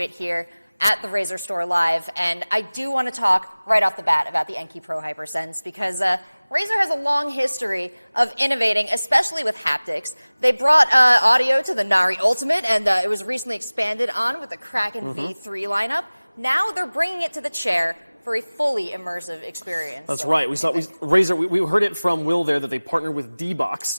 it here at the RazerStore Live, and I do want to talk right off the bat about the Enki Pro Hypersense because Razer has a long history of innovating, especially with haptics. They brought audio to the Nari Ultimate, and it was recently expanded on with the Kraken V3 lineup. Now they're bringing it to the chair for a fully immersive experience. That's right. Razer, we heard it from Will there that they partnered with D-Box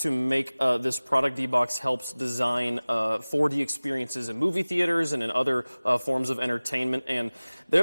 to make this product. D-Box helps design 4D experiences in movie theaters and in other forms of entertainment. And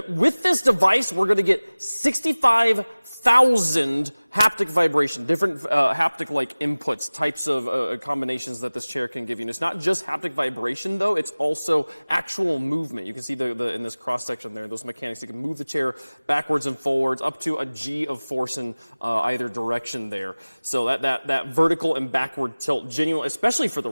with this device, we're going to get 65,000 haptic vibration, different haptic-like inputs, types of combinations that this chair can give you. And it's not just haptic vibration, though. It's also actual movement. You can see in this cross-section there, those mechanics. You can move the chair backwards and forwards, up to a G of force in either direction there. So that vertical and backward tilt, genuine, especially for the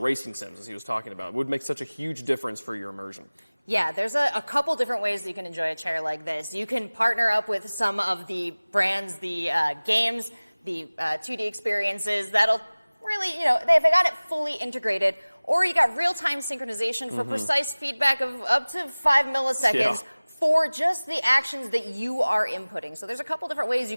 racing sims, as he was talking about, would make such a huge difference for your immersion. Yeah, there's a couple different ways that you can enjoy a chair like this. You can partner up with some of the brands, the games, the 2D experiences that'll really, they've got it fully integrated. Or you got real-time synchronization for precise feedback of up to 5 milliseconds for just the actions that you are inputting. So there's a couple different ways you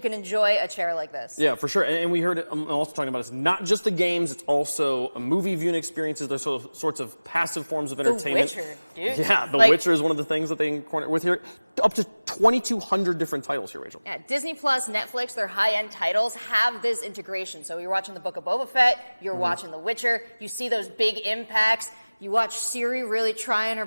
can enjoy a chair like this. Yeah, for sure. And we heard it also talking about it's not just the games, it's also a movie viewing experiences. There's sorts of passive forms of entertainment. The Witcher, dude. Yeah, The Witcher is one of the things that they incorporate with here. Up to 2,200 different titles here, Rachel. Yeah, Disney Plus, Netflix, their high-end titles have this integration. So you're watching the Book of Boba Fett, you're watching The Witcher, you see those big impacts. You watch Siri really trying her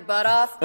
butt off.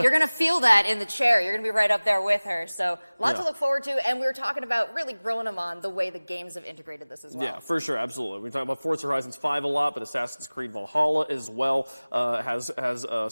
You're going to feel that in the chair. You're going to be right up there with her. So a lot to look forward to. And we were talking about really grilling them on the way the games have integrated this as well. Yeah, for sure. Absolutely. We're talking about Forza Horizons 5 a lot, but Assassin's Creed Valhalla as well has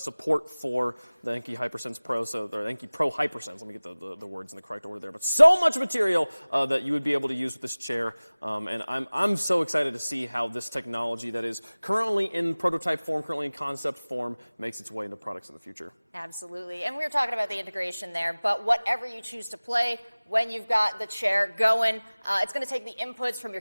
support for the Enki Hypersense Pro, or Enki Pro Hypersense. Let me get the words in the correct order there. But so much material that you would be able to use with this chair. And I'm so excited to see how this technology that is currently in prototype form, currently in concept form, makes its way into products in the future. Absolutely. And we were talking about the integration there, but whatever you choose to play, when you've got the chair going, it's going to take the inputs from your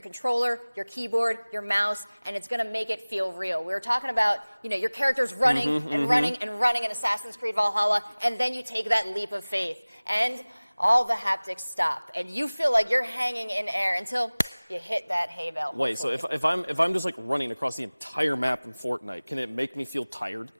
controller, your keyboard, your mouse, and it's going to make it feel real. We were talking about, your characters running and running and running in Assassin's Creed Valhalla, and then you take that leap of faith, and all the haptics stop, and you feel like you're hanging in air until you hit that hay bale. Wait, so if I'm just like running across the entire map in Fortnite, can it make me feel tired?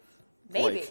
Maybe.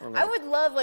I would love,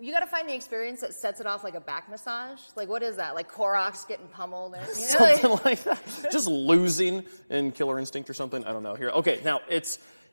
you got to find the experience that sets it off like a back massage. Like, what is that? Like Korok's getting pummeled? Or, something like that. Just losing in Killer Instinct or something. I don't know. Here, okay. Now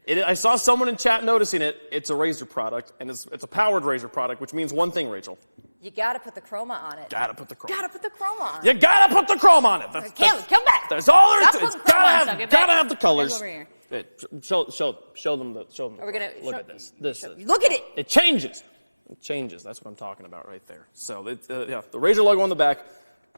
I saw someone in chat noticing it. It's a Razer product, and it's a powered Razer product, which means one thing, Rachel. You gotta put the chroma on it. Gotta put the chroma. Gotta put the chroma on. You gotta put the chroma on it. Caleb, come back. That's all there is Stop to it. It's putting chroma on stuff. gotta have the Back colors. over here. Show them the. Are we gonna look show- at this? This is. Look at it. It changes. It changes. That's what I'm talking about right there. So yeah, the Razer logo on the back,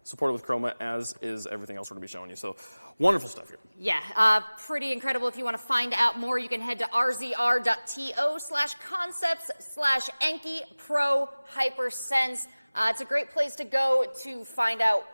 supported with chroma, as is everything else we're gonna be showing you. So wonderful stuff here. Yeah, pretty incredible. If you want to find out more, you can head to rzr.to/concepts/Enki Pro Hypersense. It's a great place to go to find out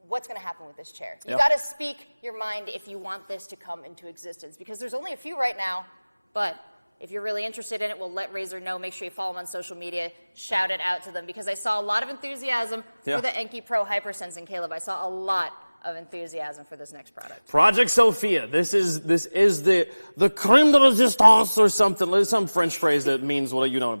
what's going to happen with this chair. You got to speak your mind if you want this to come into existence, because there's only a few right now, but if you're really interested in it, we'll let Razer know. Make sure you follow them on social media, shout it out to them, because I saw a lot of enthusiasm for the Enki Pro Hypersense. And Caleb, I saw a lot of enthusiasm for this next product. Project Sophia. This is the crème de résistance or something. There's some French phrase that means what you know what I'm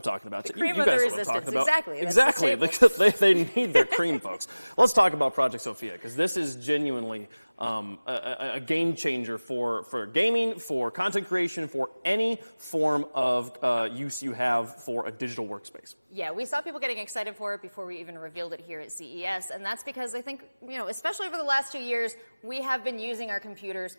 talking about. The cream you of the guys know what I'm talking resistance. about. Exactly. That's Exactly. the staple. They need their cream, folks. Let's talk about Project Sophia, because this is genuinely a game changer for gaming, for content creation, for any form of use you have for a digital workspace. Yeah, we saw people getting excited for it before we even revealed it here at CES, and that's because I think, especially over the last 2 years, we have been using our computers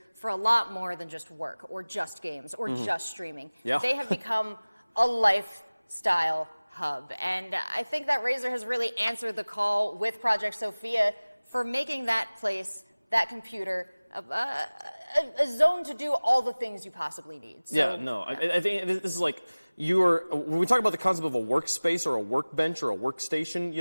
for a lot more than just work or just games or just streaming. Yeah. They have become a lifestyle hub, and I think that Razer has really answered the call with Project Sophia for making that place, that computer, a zone to do all the things you possibly need. So, I think this is like when we talk about the concept of a workspace or a workbench or a workstation,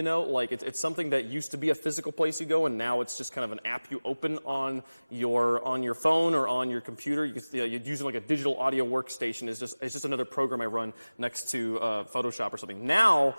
it's something that used to be a physical place you go, and now it's just kind of an app you open on your phone or on your computer. You'd use it like a digital audio workstation. It's just another program I run next to Photoshop or something. Now,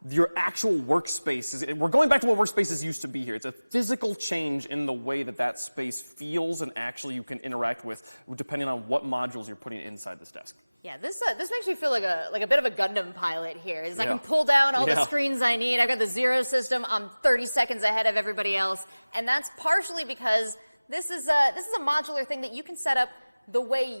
your actual workspace we're going back to what workspaces used to be here. It's a physical change in the way that space feels and actually you can interact with, depending on what modules you're putting inside this desk. Yeah, this makes me feel like a bit of a Gundam pilot here. I can pull down all the screens I need. I've got the Zero system. I'm 30 seconds ahead of everybody else, and that's partially because this is a modular thing that you can set up the way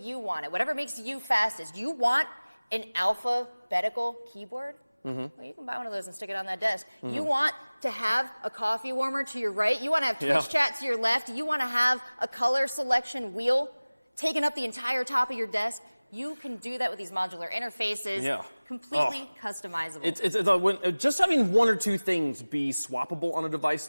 you want it, whatever makes you fastest. You want an alphabetical keyboard? Well, you can buy one of those and stick it on that desk. You want to have a coffee warmer to your right. You want to have Twitch chat to your left. You want to have a color selection wheel taking up the entire top of your desk. You can do that with these modular interfaces. Completely customizable. Just having one or two things be swappable on a device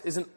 doesn't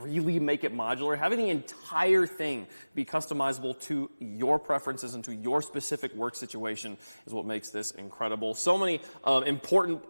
really make it modular. Having the entire thing be customizable to your preferences and to your specific work situation is what makes this incredible. So many important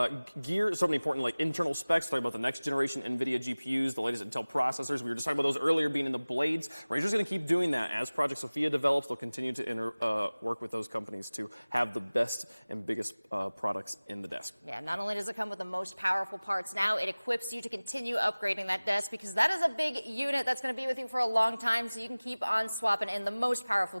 gear, so many important internal specs. Talking about the next generation Nvidia GPUs, the latest Intel processors. We were just talking about those earlier being in the blades. Razer's going to keep doing that as Project Sophia develops. They'll continue to work with those companies to have the best and biggest products in the desk. Yeah, not only does it come with the most powerful parts now, it equips you to continue upgrading that desk, because that is a big unit that's going to be with you for a long time, so you can keep on swapping in the most powerful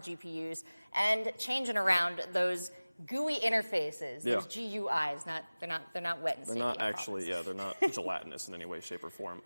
GPUs and changing around those GUI interfaces, those GUIs. They're not wet and sticky. They're not actually, they're not gelatinous in any way, shape, or form.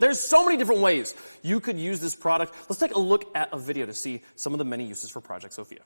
There's so many different ways you could use this product. Let's take a look at a video to see some of the many uses for Project Sophia.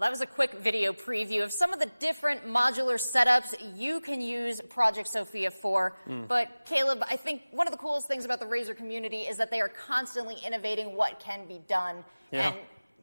That was a quick video preview of some of the different modular setups you can use Project Sophia for. But Caleb, I think one of the coolest things about the Razer community is that they are constantly innovating what can be done. And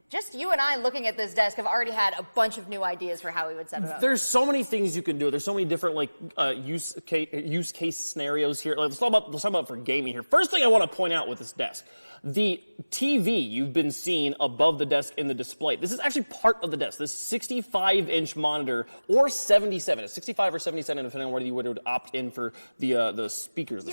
just you and I looking at this desk have already had a bunch of new ideas for how we would set it up. There's so many things you can do. There's so many different like use case scenarios here. Let's talk about for gaming here. First thing I want to point out with this desk. The TV you've been seeing above the desk in the display. This is actually part of the desk. This 65-inch monitor or 77. It's 65 or 77, depending on whether you would opt in for the speakers, the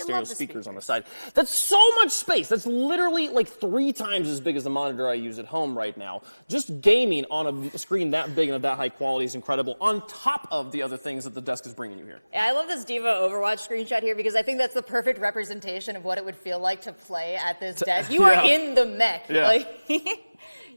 stereo speakers on the side. That's so much space. That's literally like 3 times as big as the monitor I use at home right now. Just gaming on a screen that big and of that high quality is incredible, on top of the other things that the desk is bringing you here. Yeah, I love this Diva Overwatch screenshot here because I think that's the perfect representation of what it would feel like to play at this desk. You are in the mech. Yeah. Like,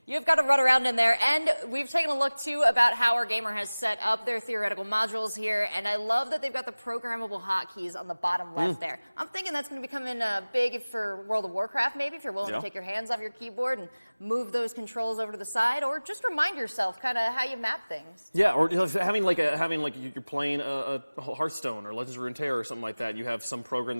you've got to run around in there. And we've taken a look, too, about how our gamer has set up their theoretical modules here. And I love that they've got the programmable hotkeys on the bottom left there. I'm thinking that's going to be coming big for World of Warcraft, maybe, if you're willing to take your hands off your keyboard and move those controls over to the side, or just remind yourself kind of how you map things. Yeah, or having like you're playing a Hearthstone or Legends of Runeterra or something like that. You have some program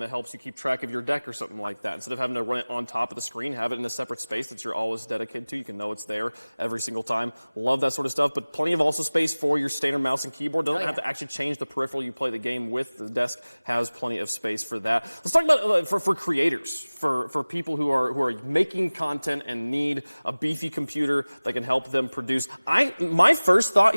that helps you keep track of your deck or something like that. Instead of having to run it on top of the screen, have it in a separate space that you're always dedicated to. You can know it's there every single time. Love that sort of stuff, but plenty of also space for your standard mouse and keyboard. Doesn't have to actually change the peripheral you play the game with. The desk has plenty of space for that. Let's talk about for creators, for people who are making content and need a beefy computer that can help them produce. My first thought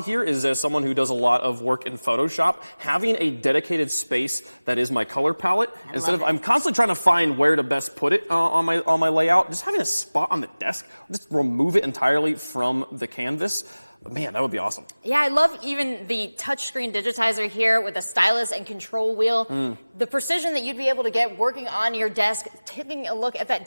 here is, as someone who does a lot of work in Photoshop, having a dedicated space that is my color palette, instead of I'm constantly trying to find where to best put it on my layout, just having a spot on the desk, just remove it entirely from the canvas. Man, that would be awesome. Yeah, I love even the touchscreen digitizer here with a stylus and control wheel. The precision that you'd be able to get working on your desk, taking a look at that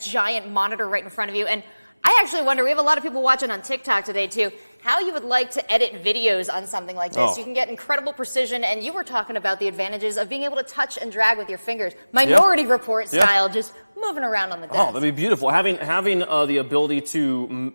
giant monitor right in front of you. And I actually wonder, we have a lot of people watching on TikTok today too, how you would like to edit videos on something like this. You can get incredible precision, and you were talking about the advantages of being able to touch and drag with your fingers. Minority Report style, just moving around on the desk. Oh, that'd be beautiful. Having the ability to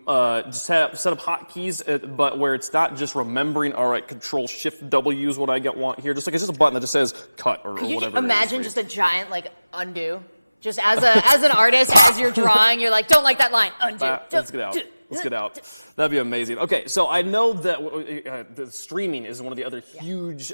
set up hotkeys, but where it's not just remembering, all right, Control Shift W is what I want here. Just like it's just a button that just says cut or whatever. Could you imagine just a giant like undo? Just as an artist, as you're drawing, you're like, don't like that line, undo. Let's get out. Let's get out. That'd be amazing. Okay, so I know that the streaming is one of the other huge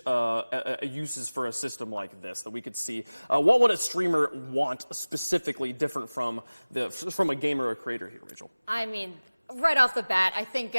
uses for a system like this that we could see. What would a streamer want specifically different from a gamer or a creator here, Rachel? I mean, right off the bat, I think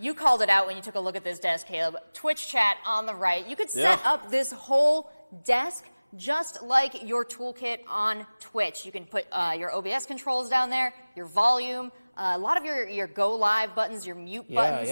you called it out when you took a look at this desk, Caleb. Twitch chat on the right. You could set up this whole desk just like your toolkit on Twitch. You can put your OBS controls down there, your volume, a lot of your go live buttons, your mute buttons.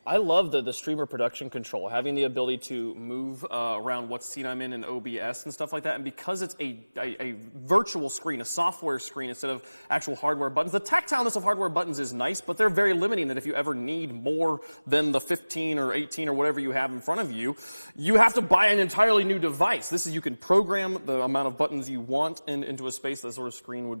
I love the streamer production control, having the ability to move around what scene I'm in OBS and stuff like that. And because it's a virtual screen, a software screen instead of actual hardware buttons, the tactileness of hardware buttons is nice, but they're very limiting that if you ever need more than the 15 or 18 or whatever you have in front of you, you have to buy an entirely new device. This is, you can program the amount of buttons you want into a space. That sort of screen would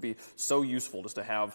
be so useful just to have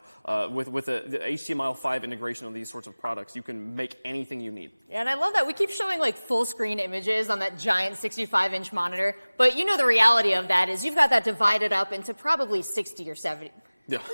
with the HTML5 integration of these sorts of products. You can make anything you need. Yeah, and I love that. We keep showing like full screen images on that giant 65-inch monitor, but you know the reality of that is you've got that divided up into probably 60 or 70,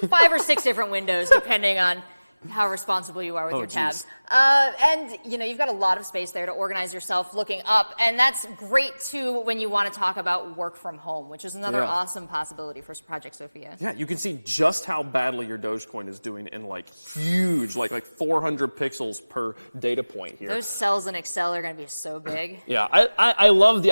5 or 6 different windows, depending on how responsible you are with your tabs. And you know, you've got a lot of space there to organize yourself looking up, and that's great too when you want to talk about work from home, which is another awesome possibility for Project Sophia. Yeah, you can see just how badly your Dogecoin is doing in like huge, like 400 pixels per data point here. Those cells in Excel are going to be so big. Yeah, I love the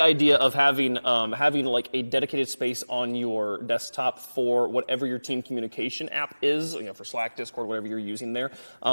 idea of having like a dedicated space on your desktop for whatever your team communication app is, you know, for Slack, Discord, whatever you're using there.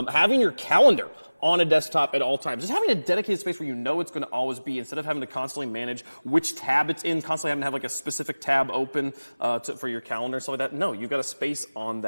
Having your calendar on a desktop at all times. Just having a dedicated space where you know it's going to always be, instead of having to constantly manage which tab it's in, constantly having to have like a specific tab open for your calendar and stuff like that. No, you've got a space on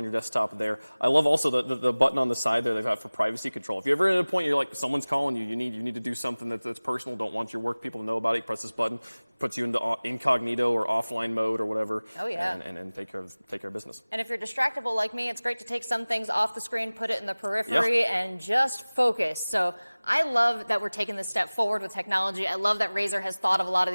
your desktop there. I love also the button on the side there they've got for privacy control. If you're ever at a point you're like, someone's calling you, you need to do something that's personal, don't want your work people to know about it, you press this button, puts you into incognito or offline mode or whatever. Oh yeah. And take care of business. And if you're distractible like me, it's great to take some things off the screen, put it in the periphery, and just focus. So I love that we're taking this step forward with technology. I love that Razer has thought of a lot of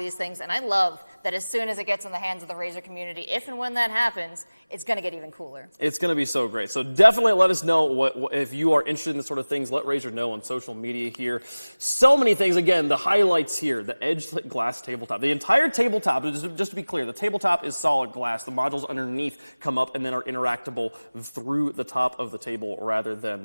these things, and I love that as soon as it gets in the hands of the Razer community, if and when that happens, it's going to get even cooler. It's going to be so great. So definitely let us know what if you are interested in this sort of things. Let Razer know on social media here. So many things. Again, the highlights here, the edge glass tabletop. The entire tabletop, just to be clear, the tabletop is solid glass. The modules underneath come up and then are interactable through the top of the table rather than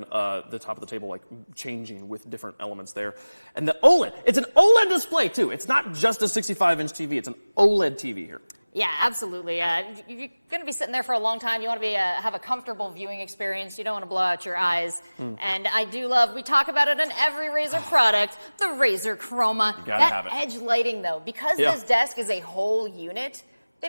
the top of the table like changing with different elements there. And the OLED, it's an OLED display too. It's not just a 65-inch TV. It's an OLED TV here. Yeah, absolutely. You're going to be sitting there for a long time. You want to be have a comfortable viewing experience. You don't want to blow out your eyes. And I do love, we talk about it in every Razer product, the Razer Chroma. You gotta have it. Edge lighting, though, because this desk is a whole unit, they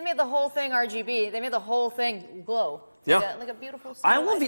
made the whole thing RGB. They made the whole thing glow. Yeah, like a beautiful. I love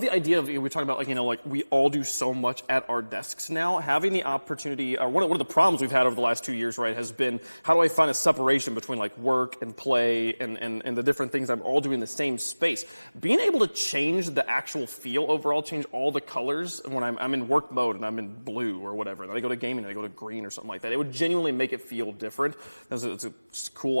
the idea of, we're talking about, like, like we all do so much at our desks now. Having the opportunity, or one of the problems we've had over the last 2 years, right, has been how do I find a separation between like work and play and the different things I'm all doing in the same space. Being able to change the actual feel overall, change all the colors when I'm in work mode and I'm in blue or whatever, and then I go to gaming and I go to green or something like that. It would genuinely make it feel different. It's a cool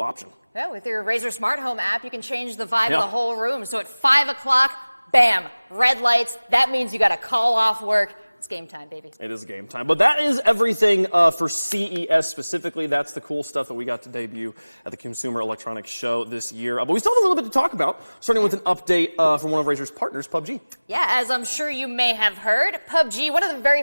option. Yeah, with your Razer Smart Home app, you can change the vibe of the whole room. So at 5 o'clock, bam, red lights. That means you got to call off work. It's game time, baby. It is game time. But that is everything for CES specifically. That's the cool stuff that we got to debut at the Consumer Electronics Show this year. But we still have a little bit to talk about, starting with an update from one of Razer's partners, PUBG. Yeah, as I'm sure you may have heard, PUBG, one of the very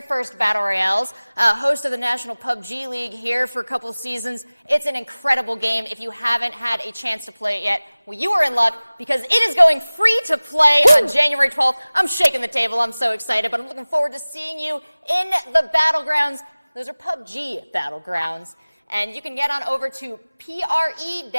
first battle royales, host of the National PUBG League here for a couple seasons. It's an incredible game. If you haven't had a chance to play it yet, well, you are in luck because it is going free to play on January 12th. I'm shaking the table. I'm so excited, but I'm looking forward to seeing you in the battlegrounds. Those are PUBG battlegrounds. And you can get on over to PRE-REG.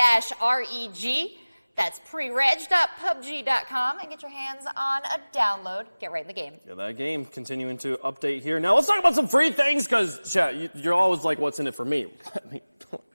That's prereg.pubg.com and get your hands on a download. Get right in the game. Yeah, that game continuing to update here. Now let's talk about some free things because, chat, you're always like, what's in it for me?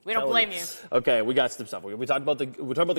We don't blame you. Okay, we got some stuff. We talked about the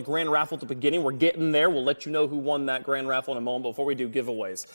grand raffle at the beginning. We're getting there. We'll let you know who won that grand raffle in a moment. Before we do giveaways,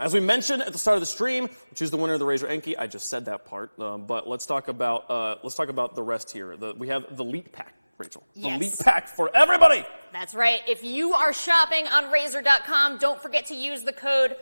as we mentioned at the start of the stream, we choose the winner of the Razer Enki. I just said that part, but let's talk about the rest here. We have the Leap Pack, Rachel. Yes. The Leap Pack for everybody. That's right. If you are shopping on Razer.com, don't forget to use the code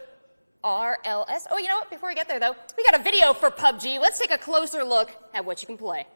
RLS. Oh, you know what? Before we get there, though, we got a video for PUBG. Let's take a closer look at what you can play.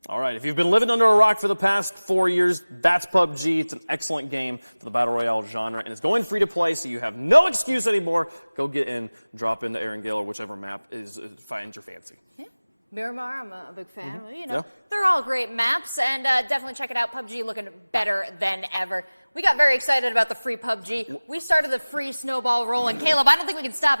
All right, if you've been living under a rock for the past 4 years, that's PUBG. It's an excellent game for the Battle Royale genre, and it's going free to play, so you have no excuse anymore. Go get in, drop into Erangel or whichever map finds your fancy. Yeah. Miramar, I'm a big fan. You know, they're all great maps, and definitely check it out. PUBG looking better than ever. We got very excited about the free PUBG. We started the free snowball rolling. Caleb, I don't think we can stop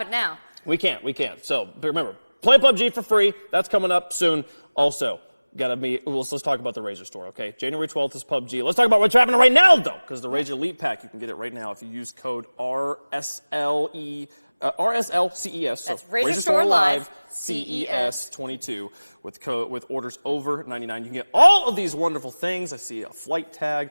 it now. We can't. So remember, play PUBG for free. That's coming up soon. Also, let's talk about the Razer Store, okay? January 12th is PUBG. Let's talk about what's happening right now, though, because the Razer Leap Pack, you can get it right now if you use code RSLCES. That's so RazerStore Live CES 22 with orders over $99. You can get all of these wonderful things. I see a flight tag,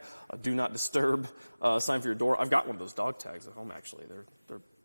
a do not disturb sign for your door. I've got one of those dog tags at home, actually.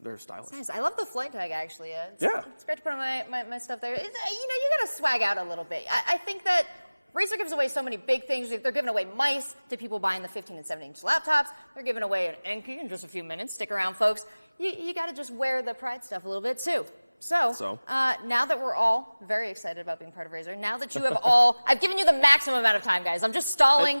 They're stylish. It's nice. I love the flight tag, actually. It's great to put on my stuff there. You got to swag out a little bit. I think that Razer gives away so many big things. They're giving away mice to people buying the 15 and 17-inch laptops. They're giving away an Enki in just a few minutes. Stick around, folks. You got to just wear the Pride stuff a little bit, too. So now that we're all very excited about being part of Razer, now that you have all, I've given you the maximum amount of time, guys. I'm just stalling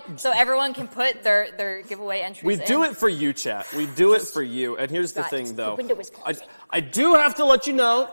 so everyone can put their giveaway entries in. We do it for you, chat. We do it for you. And here's the thing, though. The window is closing. I do have to let you know,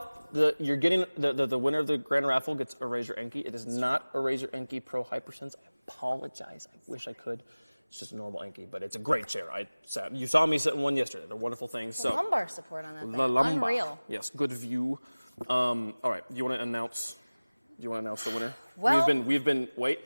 you're getting the winner of the grand raffle gets a Razer Enki. It is not a Razer Enki Pro Hypersense. I apologize. I wish I could. It's just a normal Enki, but it's a great chair. You saw me sitting one yesterday. They're wonderful things. The so lumbar support on that thing. the lumbar. Unreal. Yes, good view. All right, do you want to announce the winner? Well, we've been wait.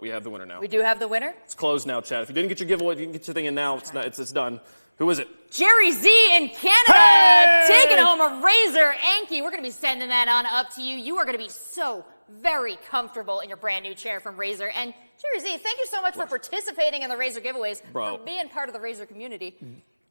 We have the winner now. We do have the winner. It's closed now, Chad. If you didn't get your giveaway, you can get your thing in now. It's done. Who is it? Jerry Z in Canada, taking home a Razer Enki. We're going to be sending that on up to you. You are going to be so very comfortable in your brand new chair from Razer. And Jerry Z, thank you so much for participating in the Razer giveaways, for being part of the Razer community.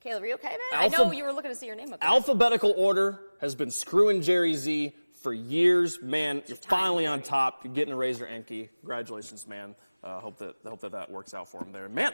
Caleb, are you okay, man? I know you were looking to see your name up there. Alphabetical order has been screwing Jerry Z for years. Man, you're finally on top. You're getting a Razer Enki. Congratulations, man. Hope that works out for him there. Man,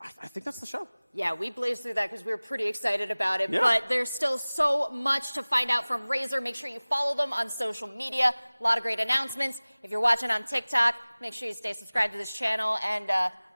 I think that's the show. Yeah, we blazed through that because we were pretty excited about it, Yeah. but there's still so much to find out from Razer. Make sure you follow them on social media. A lot of great announcements. If you're watching on TikTok, make sure you stay subscribed to this channel. And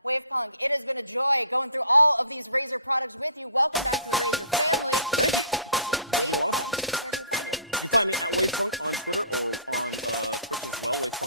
Wavepunk, it has been a joy going through all of these Razer products with you. Welcome back to the Razer family. Thank you. It's been a lot of fun. Where can we find you? You can find me at Wavepunk on Twitter or on Twitch as well. It's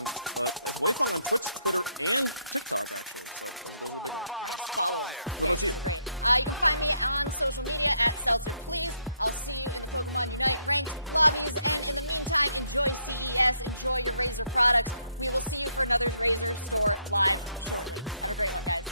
Wavepunk on Twitch, Twitter, and TikTok, actually. So those are big ones. Nice, follow them. What about you? Great. You can find me on social media at Seltzer Please. I'll see you in the Pokemon Unite ranked lobbies. And in the meantime, enjoy CES, enjoy your Razer products. We will see you for another Razer Store Live shortly. Have a great one, guys.